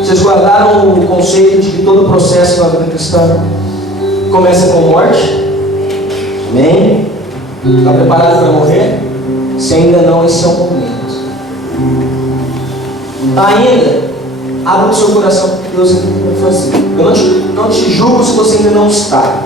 Vocês guardaram o conceito de que todo processo na vida cristã começa com morte? Amém? Está preparado para morrer? Se ainda não, esse é o momento. Ainda, abra o seu coração para que Deus vai fazer. Eu não te julgo se você ainda não está,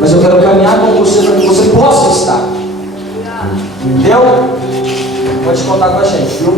mas eu quero caminhar com você para que você possa estar. Entendeu? Pode contar com a gente, viu?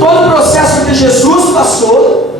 Todo o processo que Jesus passou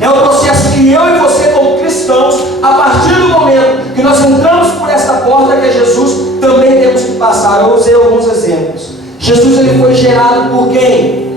é um processo que eu e você, como cristãos, a partir do momento que nós entramos por esta porta que é Jesus, também temos que passar. Eu usei alguns exemplos. Jesus ele foi gerado por quem?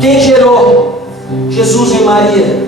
Quem gerou Jesus em Maria?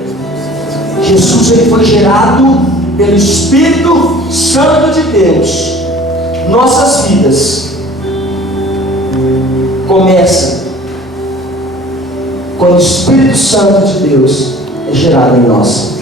Jesus ele foi gerado pelo Espírito Santo de Deus. Nossas vidas começam quando o Espírito Santo de Deus é gerado em nós.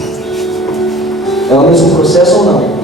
É o mesmo processo ou não?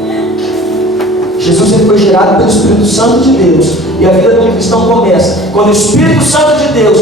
Jesus ele foi gerado pelo Espírito Santo de Deus. E a vida do cristão começa quando o Espírito Santo de Deus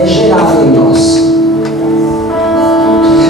é gerado em nós.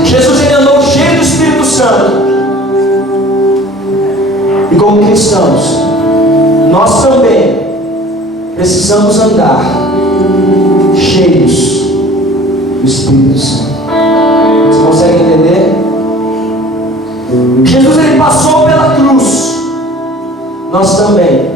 Jesus ele andou cheio do Espírito Santo. E como cristãos, nós também precisamos andar cheios do Espírito Santo. Você consegue entender? Jesus ele passou pela cruz. Nós também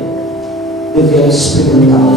devemos experimentá-la.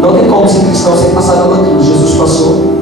Não tem como ser cristão sem passar pela cruz. Jesus passou.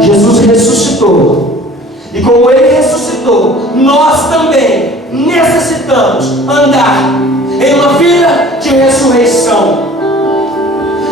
Jesus ressuscitou. E como Ele ressuscitou, nós também necessitamos andar em uma vida de ressurreição.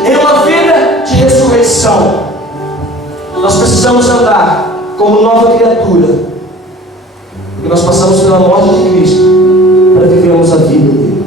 Em uma vida de ressurreição. Nós precisamos andar como nova criatura. Porque nós passamos pela morte de Cristo para vivermos a vida dele.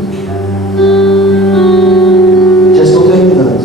Já estou terminando.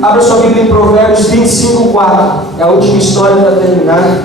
Abra sua Bíblia em Provérbios 25:4. É a última história para terminar.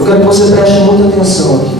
Eu quero que você preste muita atenção aqui.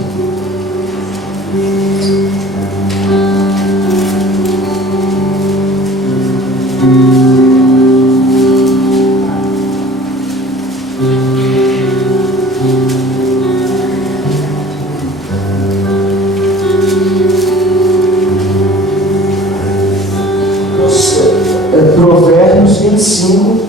Provérbios 25.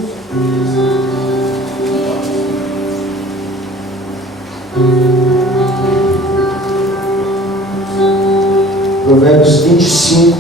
Provérbios 25,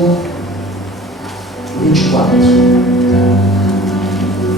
24.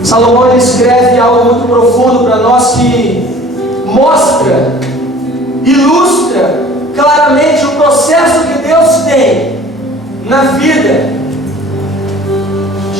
Salomão ele escreve algo muito profundo para nós que mostra, ilustra claramente o processo que Deus tem na vida.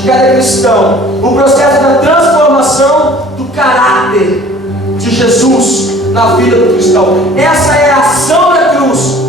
de cada cristão, o processo da transformação do caráter de Jesus na vida do cristão. Essa é a ação da cruz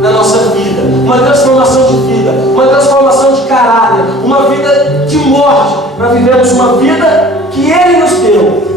na nossa vida, uma transformação de vida, uma transformação de caráter, uma vida de morte, para vivermos uma vida que Ele nos deu.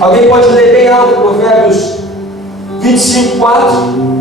Alguém pode ler bem alto Provérbios 25, 4?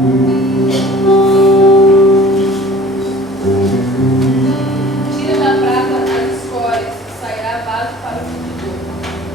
Tira da prata as escórias, sairá vaso para o fundidor.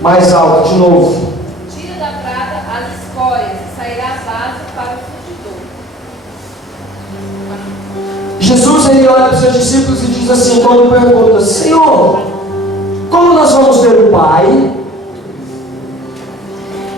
Mais alto, de novo. Tira da prata as escórias, sairá vaso para o fundidor. Jesus, ele olha para os seus discípulos e diz assim, quando pergunta: Senhor, como nós vamos ver o Pai?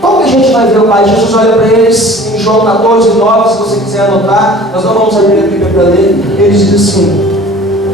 Como que a gente vai ver o Pai? Jesus olha para eles em João 14, 9, se você quiser anotar, nós não vamos abrir a Bíblia para ler. Ele diz assim: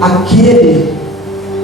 aquele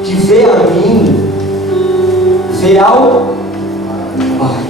que vê a mim, vê ao Pai.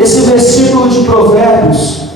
Esse versículo de Provérbios,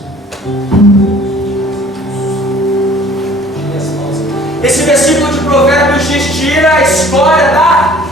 esse versículo de Provérbios diz: tira a escória da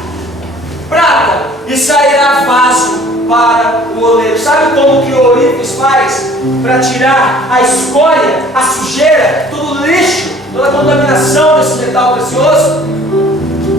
prata e sairá vaso para o oleiro. Sabe como que o ourives faz para tirar a escória, a sujeira, todo o lixo, toda a contaminação desse metal precioso?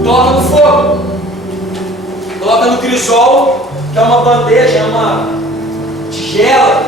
Coloca no fogo, coloca no crisol, que é uma bandeja, é uma tigela,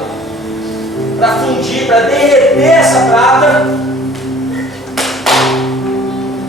para fundir, para derreter essa prata.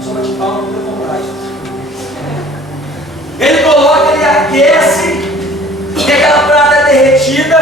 Só bate palma, não tem vontade. Ele coloca, ele aquece, e aquela prata é derretida,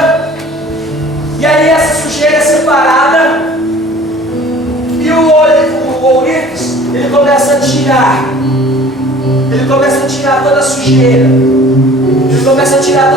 e aí essa sujeira é separada, e o ourives, ele começa a tirar, toda a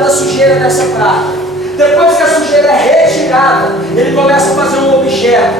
sujeira, dessa prata. Depois que a sujeira é retirada, ele começa a fazer um objeto.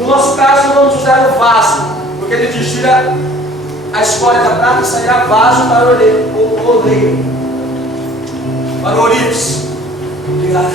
No nosso caso, vamos usar o vaso, porque ele diz: tira a escória da prata e sairá vaso para o oleiro. Para o ourives. Obrigado.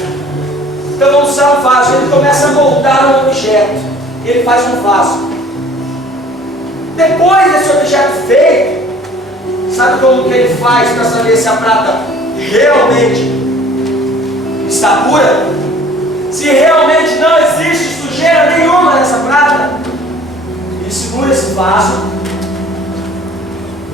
Então vamos usar o vaso. Ele começa a moldar um objeto. Ele faz um vaso. Depois desse objeto feito, sabe como que ele faz para saber se a prata realmente está pura? Se realmente não existe sujeira nenhuma nessa prata, ele segura esse vaso,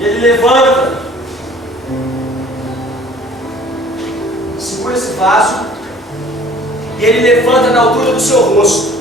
ele levanta, segura esse vaso, e ele levanta na altura do seu rosto.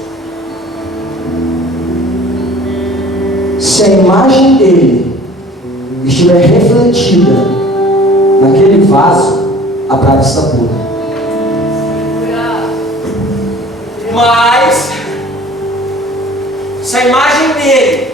Se a imagem dele estiver refletida naquele vaso, a prata está pura. Mas se a imagem dele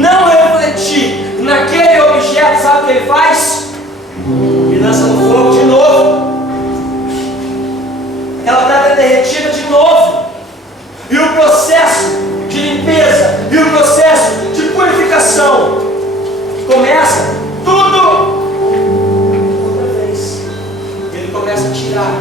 não refletir naquele objeto, sabe o que ele faz? Ele lança no fogo de novo. Aquela prata é derretida de novo. E o processo de limpeza e o processo de purificação começa tudo outra vez. Ele começa a tirar.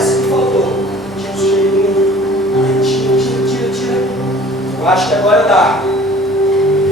Esse que faltou. Tira. Eu acho que agora dá.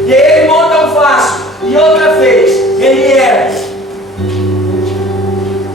E aí ele monta um vaso. E outra vez ele ergue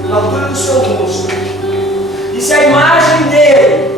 na altura do seu rosto. E se a imagem dele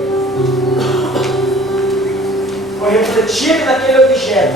foi refletida naquele objeto,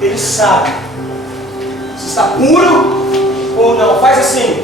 ele sabe se está puro ou não. Faz assim.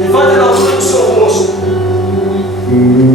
Levanta na altura do seu rosto.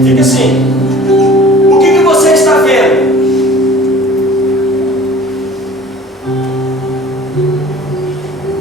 Fica assim. O que você está vendo?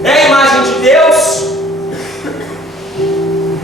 É a imagem de Deus?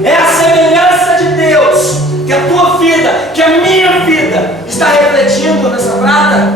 É a semelhança de Deus que a tua vida, que a minha vida está refletindo nessa prata?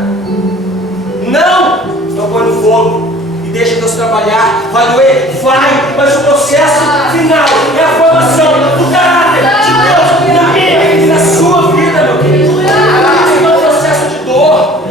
Não! Então põe no fogo e deixa Deus trabalhar. Vai doer? Vai! Mas o processo final é a formação do caráter de Deus na minha e na sua vida, meu querido. Isso é um processo de dor.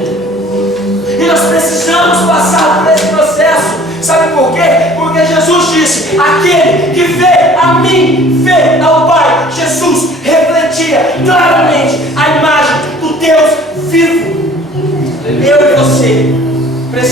E nós precisamos passar por esse processo. Sabe por quê? Porque Jesus disse: aquele que vê a mim, vê ao Pai. Jesus refletia claramente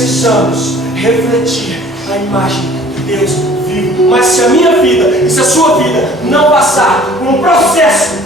precisamos refletir a imagem de Deus vivo. Mas se a minha vida e se a sua vida não passar por um processo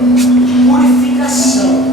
de purificação,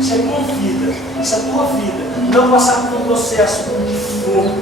se a minha vida, se a tua vida não passar por um processo de fogo,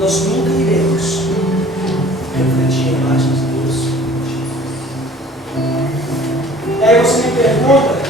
nós nunca iremos refletir a imagem de Deus. E aí você me pergunta,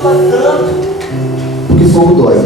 por que dói tanto? Porque fogo dói.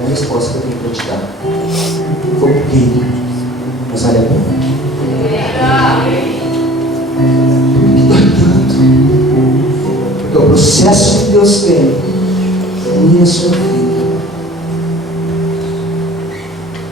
É a resposta que eu tenho para te dar. Fogo queima, mas vale a pena. Por que dói tanto? Porque o processo que Deus tem em a sua vida.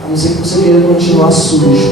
A não ser que você queira continuar sujo.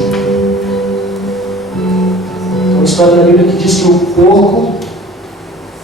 Tem uma história na Bíblia que diz que o porco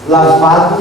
lavado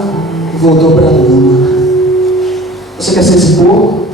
voltou para a lama. Você quer ser esse porco?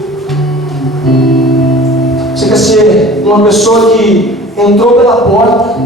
Você quer ser uma pessoa que entrou pela porta,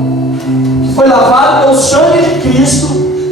que foi lavado pelo sangue de Cristo,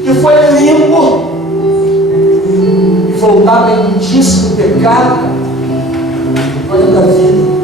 que foi limpo, e voltar para a imundícia do pecado? Olha para a vida.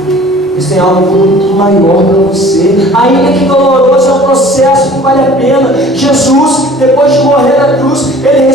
Eles têm algo muito maior para você. Ainda que doloroso, é um processo que vale a pena. Jesus, depois de morrer na cruz, Ele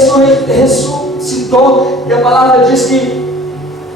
ressuscitou. E a palavra diz que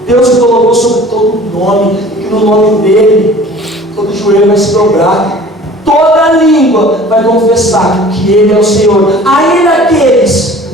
Deus o colocou sobre todo nome, e que no nome dEle, todo joelho vai se dobrar. Toda língua vai confessar que Ele é o Senhor. Ainda aqueles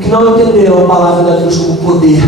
que não entenderam a palavra da cruz como poder,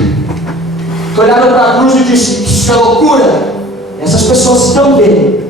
que olharam para a cruz e disseram: isso é loucura. Essas pessoas também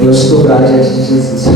vão se dobrar diante de Jesus.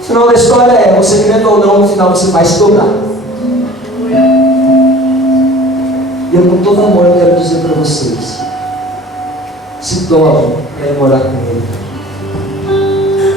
O final da história é: você querendo ou não, no final você vai se dobrar. E eu, com todo amor, eu quero dizer para vocês: se dobrem para ir morar com Ele.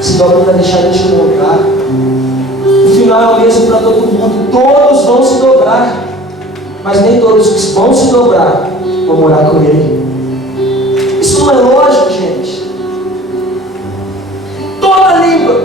Se dobrem para deixar Ele te montar. O final é o mesmo para todo mundo. Todos vão se dobrar, mas nem todos que vão se dobrar vão morar com Ele. Isso não é lógico, gente. Toda língua,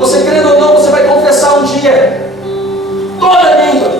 você crendo ou não, você vai confessar um dia. Toda língua,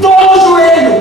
todo joelho,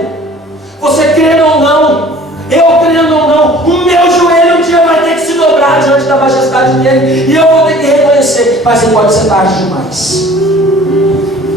você crendo ou não, eu crendo ou não, o meu joelho um dia vai ter que se dobrar diante da majestade dele, e eu vou ter que reconhecer. Mas não pode ser tarde demais,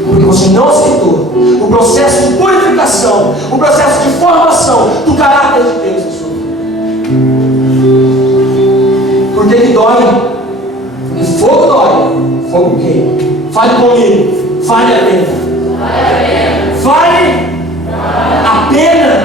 porque você não aceitou o processo de purificação, o processo de formação do caráter de Deus na sua vida. Por que dói? Porque fogo dói, fogo queima. Fale comigo, vale a pena. Vale a pena.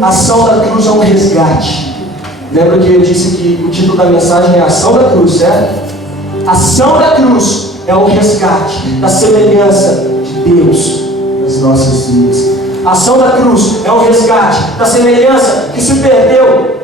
A ação da cruz é um resgate. Lembra que eu disse que o título da mensagem é a ação da cruz, certo? A ação da cruz é o resgate da semelhança de Deus nas nossas vidas. A ação da cruz é o resgate da semelhança que se perdeu.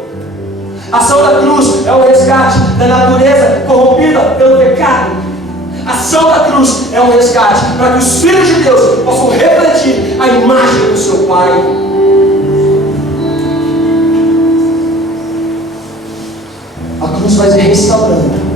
A ação da cruz é o resgate da natureza corrompida pelo pecado. A ação da cruz é um resgate para que os filhos de Deus possam refletir a imagem do seu Pai. A cruz vai restaurando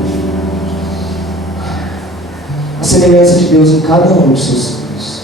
a semelhança de Deus em cada um dos seus filhos.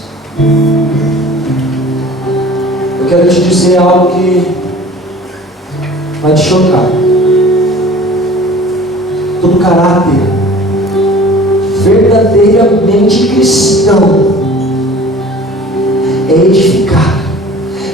Eu quero te dizer algo que vai te chocar. Todo caráter verdadeiramente cristão é edificado,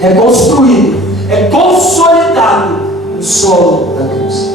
é construído, é consolidado no solo da cruz.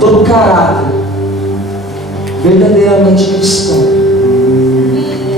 Todo caráter verdadeiramente cristão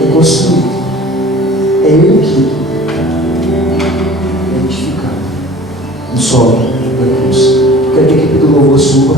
é construído, é erguido, é edificado no solo da cruz. Quero que a equipe do louvor suba.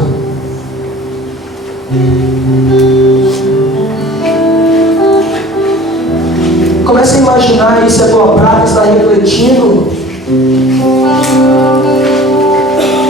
Comece a imaginar aí se a tua prática está refletindo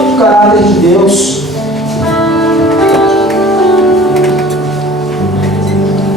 o caráter de Deus.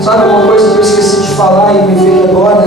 Sabe uma coisa que eu esqueci de falar e me veio agora?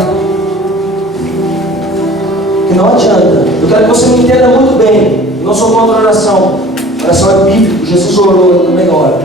não adianta. Eu quero que você me entenda muito bem. Eu não sou contra a oração. Oração é bíblica. Jesus orou, eu também oro.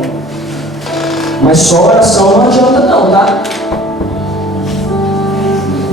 Mas só oração não adianta não, tá?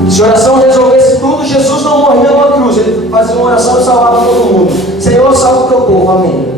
Se a oração resolvesse tudo, Jesus não morria numa cruz. Ele fazia uma oração e salvava todo mundo. Senhor, salva o teu povo, amém.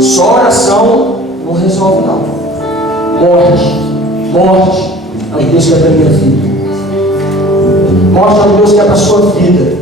Só oração não resolve não. Morte é o que Deus quer para a minha vida. Morte é o que Deus quer para a sua vida.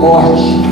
Morte.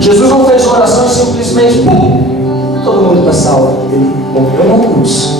Jesus não fez uma oração e simplesmente, pum, todo mundo está salvo. Ele morreu na cruz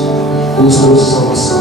e nos trouxe salvação.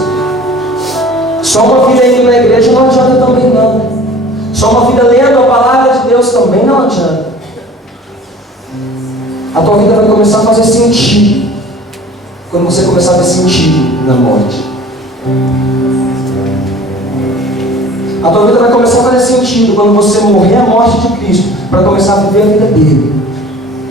Só uma vida indo na igreja não adianta também não. Só uma vida lendo a palavra de Deus também não adianta. A tua vida vai começar a fazer sentido quando você começar a ter sentido na morte. A tua vida vai começar a fazer sentido quando você morrer a morte de Cristo, para começar a viver a vida dele.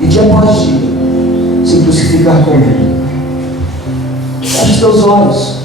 E dia após dia, se crucificar com ele. Feche os teus olhos.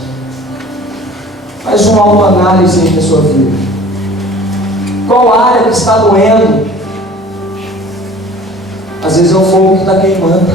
Faz uma autoanálise aí da sua vida. Qual área que está doendo? Às vezes é o fogo que está queimando.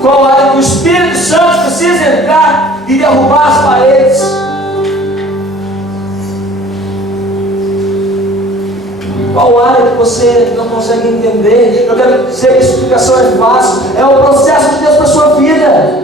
Qual área que o Espírito Santo precisa entrar e derrubar as paredes? Qual área que você não consegue entender? Eu quero dizer que a explicação é fácil. É o processo de Deus para a sua vida.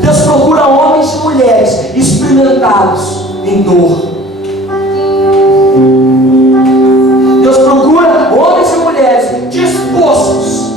Deus procura homens e mulheres experimentados em dor. Deus procura homens e mulheres dispostos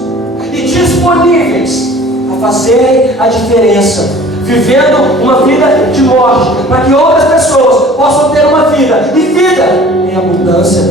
e disponíveis a fazerem a diferença, vivendo uma vida de morte, para que outras pessoas possam ter uma vida, e vida em abundância.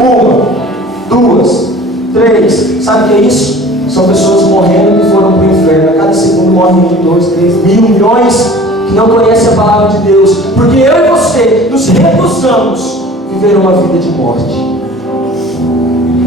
1, 2, 3, sabe o que é isso? São pessoas morrendo que foram para o inferno. A cada segundo morrem 1, 2, 3, milhões que não conhecem a palavra de Deus, porque eu e você nos recusamos viver uma vida de morte.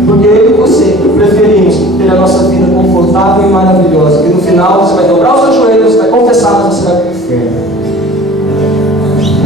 Porque eu e você preferimos ter a nossa vida confortável e maravilhosa, que no final você vai dobrar os seus joelhos, você vai confessar, mas você vai para o inferno.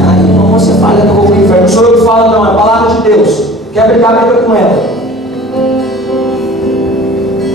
Ah, irmão, você fala que eu vou para o inferno. Não sou eu que falo, não, é a palavra de Deus. Quer brincar, briga com ela.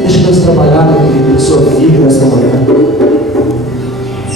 Deixa Deus trabalhar, meu querido, na sua vida nesta manhã.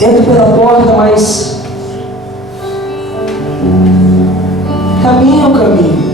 Entre pela porta, mas caminha o caminho.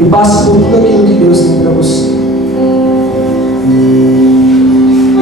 E passe por tudo aquilo que Deus tem para você.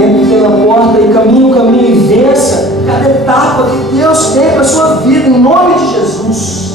Entre pela porta e caminhe o caminho e vença cada etapa que Deus tem para a sua vida, em nome de Jesus.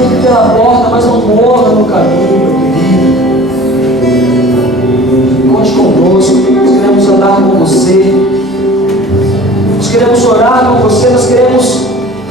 Entre pela porta, mas não morra no caminho, meu querido. Conte conosco, nós queremos andar com você. Nós queremos orar com você, nós queremos,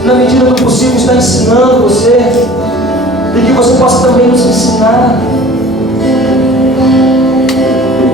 na medida do possível, estar ensinando você, e que você possa também nos ensinar.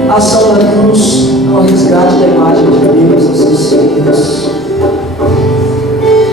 A ação da cruz é o resgate da imagem de Deus nos seus filhos.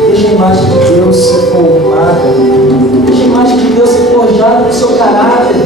Deixa a imagem de Deus ser formada, deixa a imagem de Deus ser forjada no seu caráter.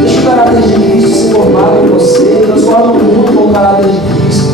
Deixa o caráter de Cristo ser formado em você, transforma o mundo com o caráter de Cristo.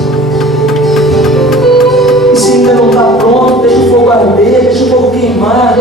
E se ainda não está pronto, deixa o fogo arder, deixa o fogo queimar.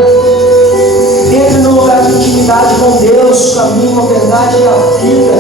Entre no lugar de intimidade com Deus, o caminho, a verdade e a vida.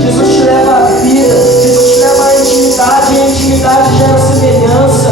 Jesus te leva à vida, Jesus te leva à intimidade, e a intimidade gera semelhança.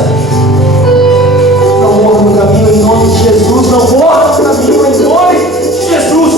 Não morra no caminho em nome de Jesus, não morra no caminho em nome de Jesus.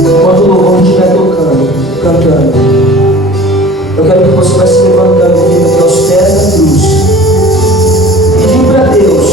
Enquanto o louvor estiver tocando, cantando, eu quero que você vai se levantando, vindo aqui aos pés da cruz, pedindo para Deus,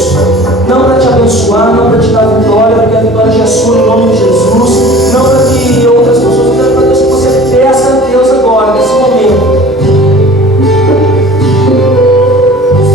não para te abençoar, não para te dar vitória, porque a vitória já é sua em nome de Jesus, não para que outras pessoas, eu quero para Deus que você peça a Deus agora, nesse momento.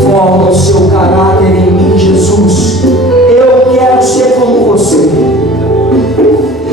Forma o seu caráter em mim, Jesus. Eu quero ser como você.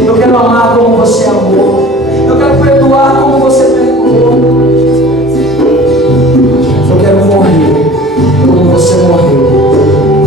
Eu quero amar como você amou. Eu quero perdoar como você perdoou. Eu quero morrer como você morreu,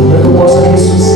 para que eu possa ressuscitar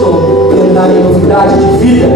disposto a andar em novidade de vida,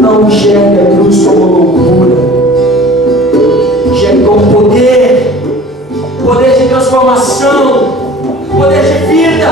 não enxergue a cruz como loucura, enxergue como poder, poder de transformação, poder de vida,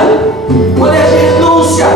poder de renúncia.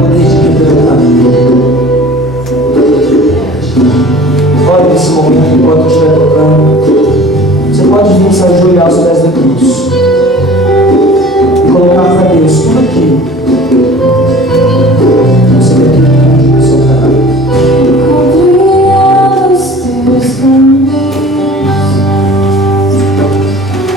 Poder de quebrantamento. Olha nesse momento, enquanto eu estiver tocando, você pode vir se ajoelhar aos pés da cruz e colocar para Deus tudo aquilo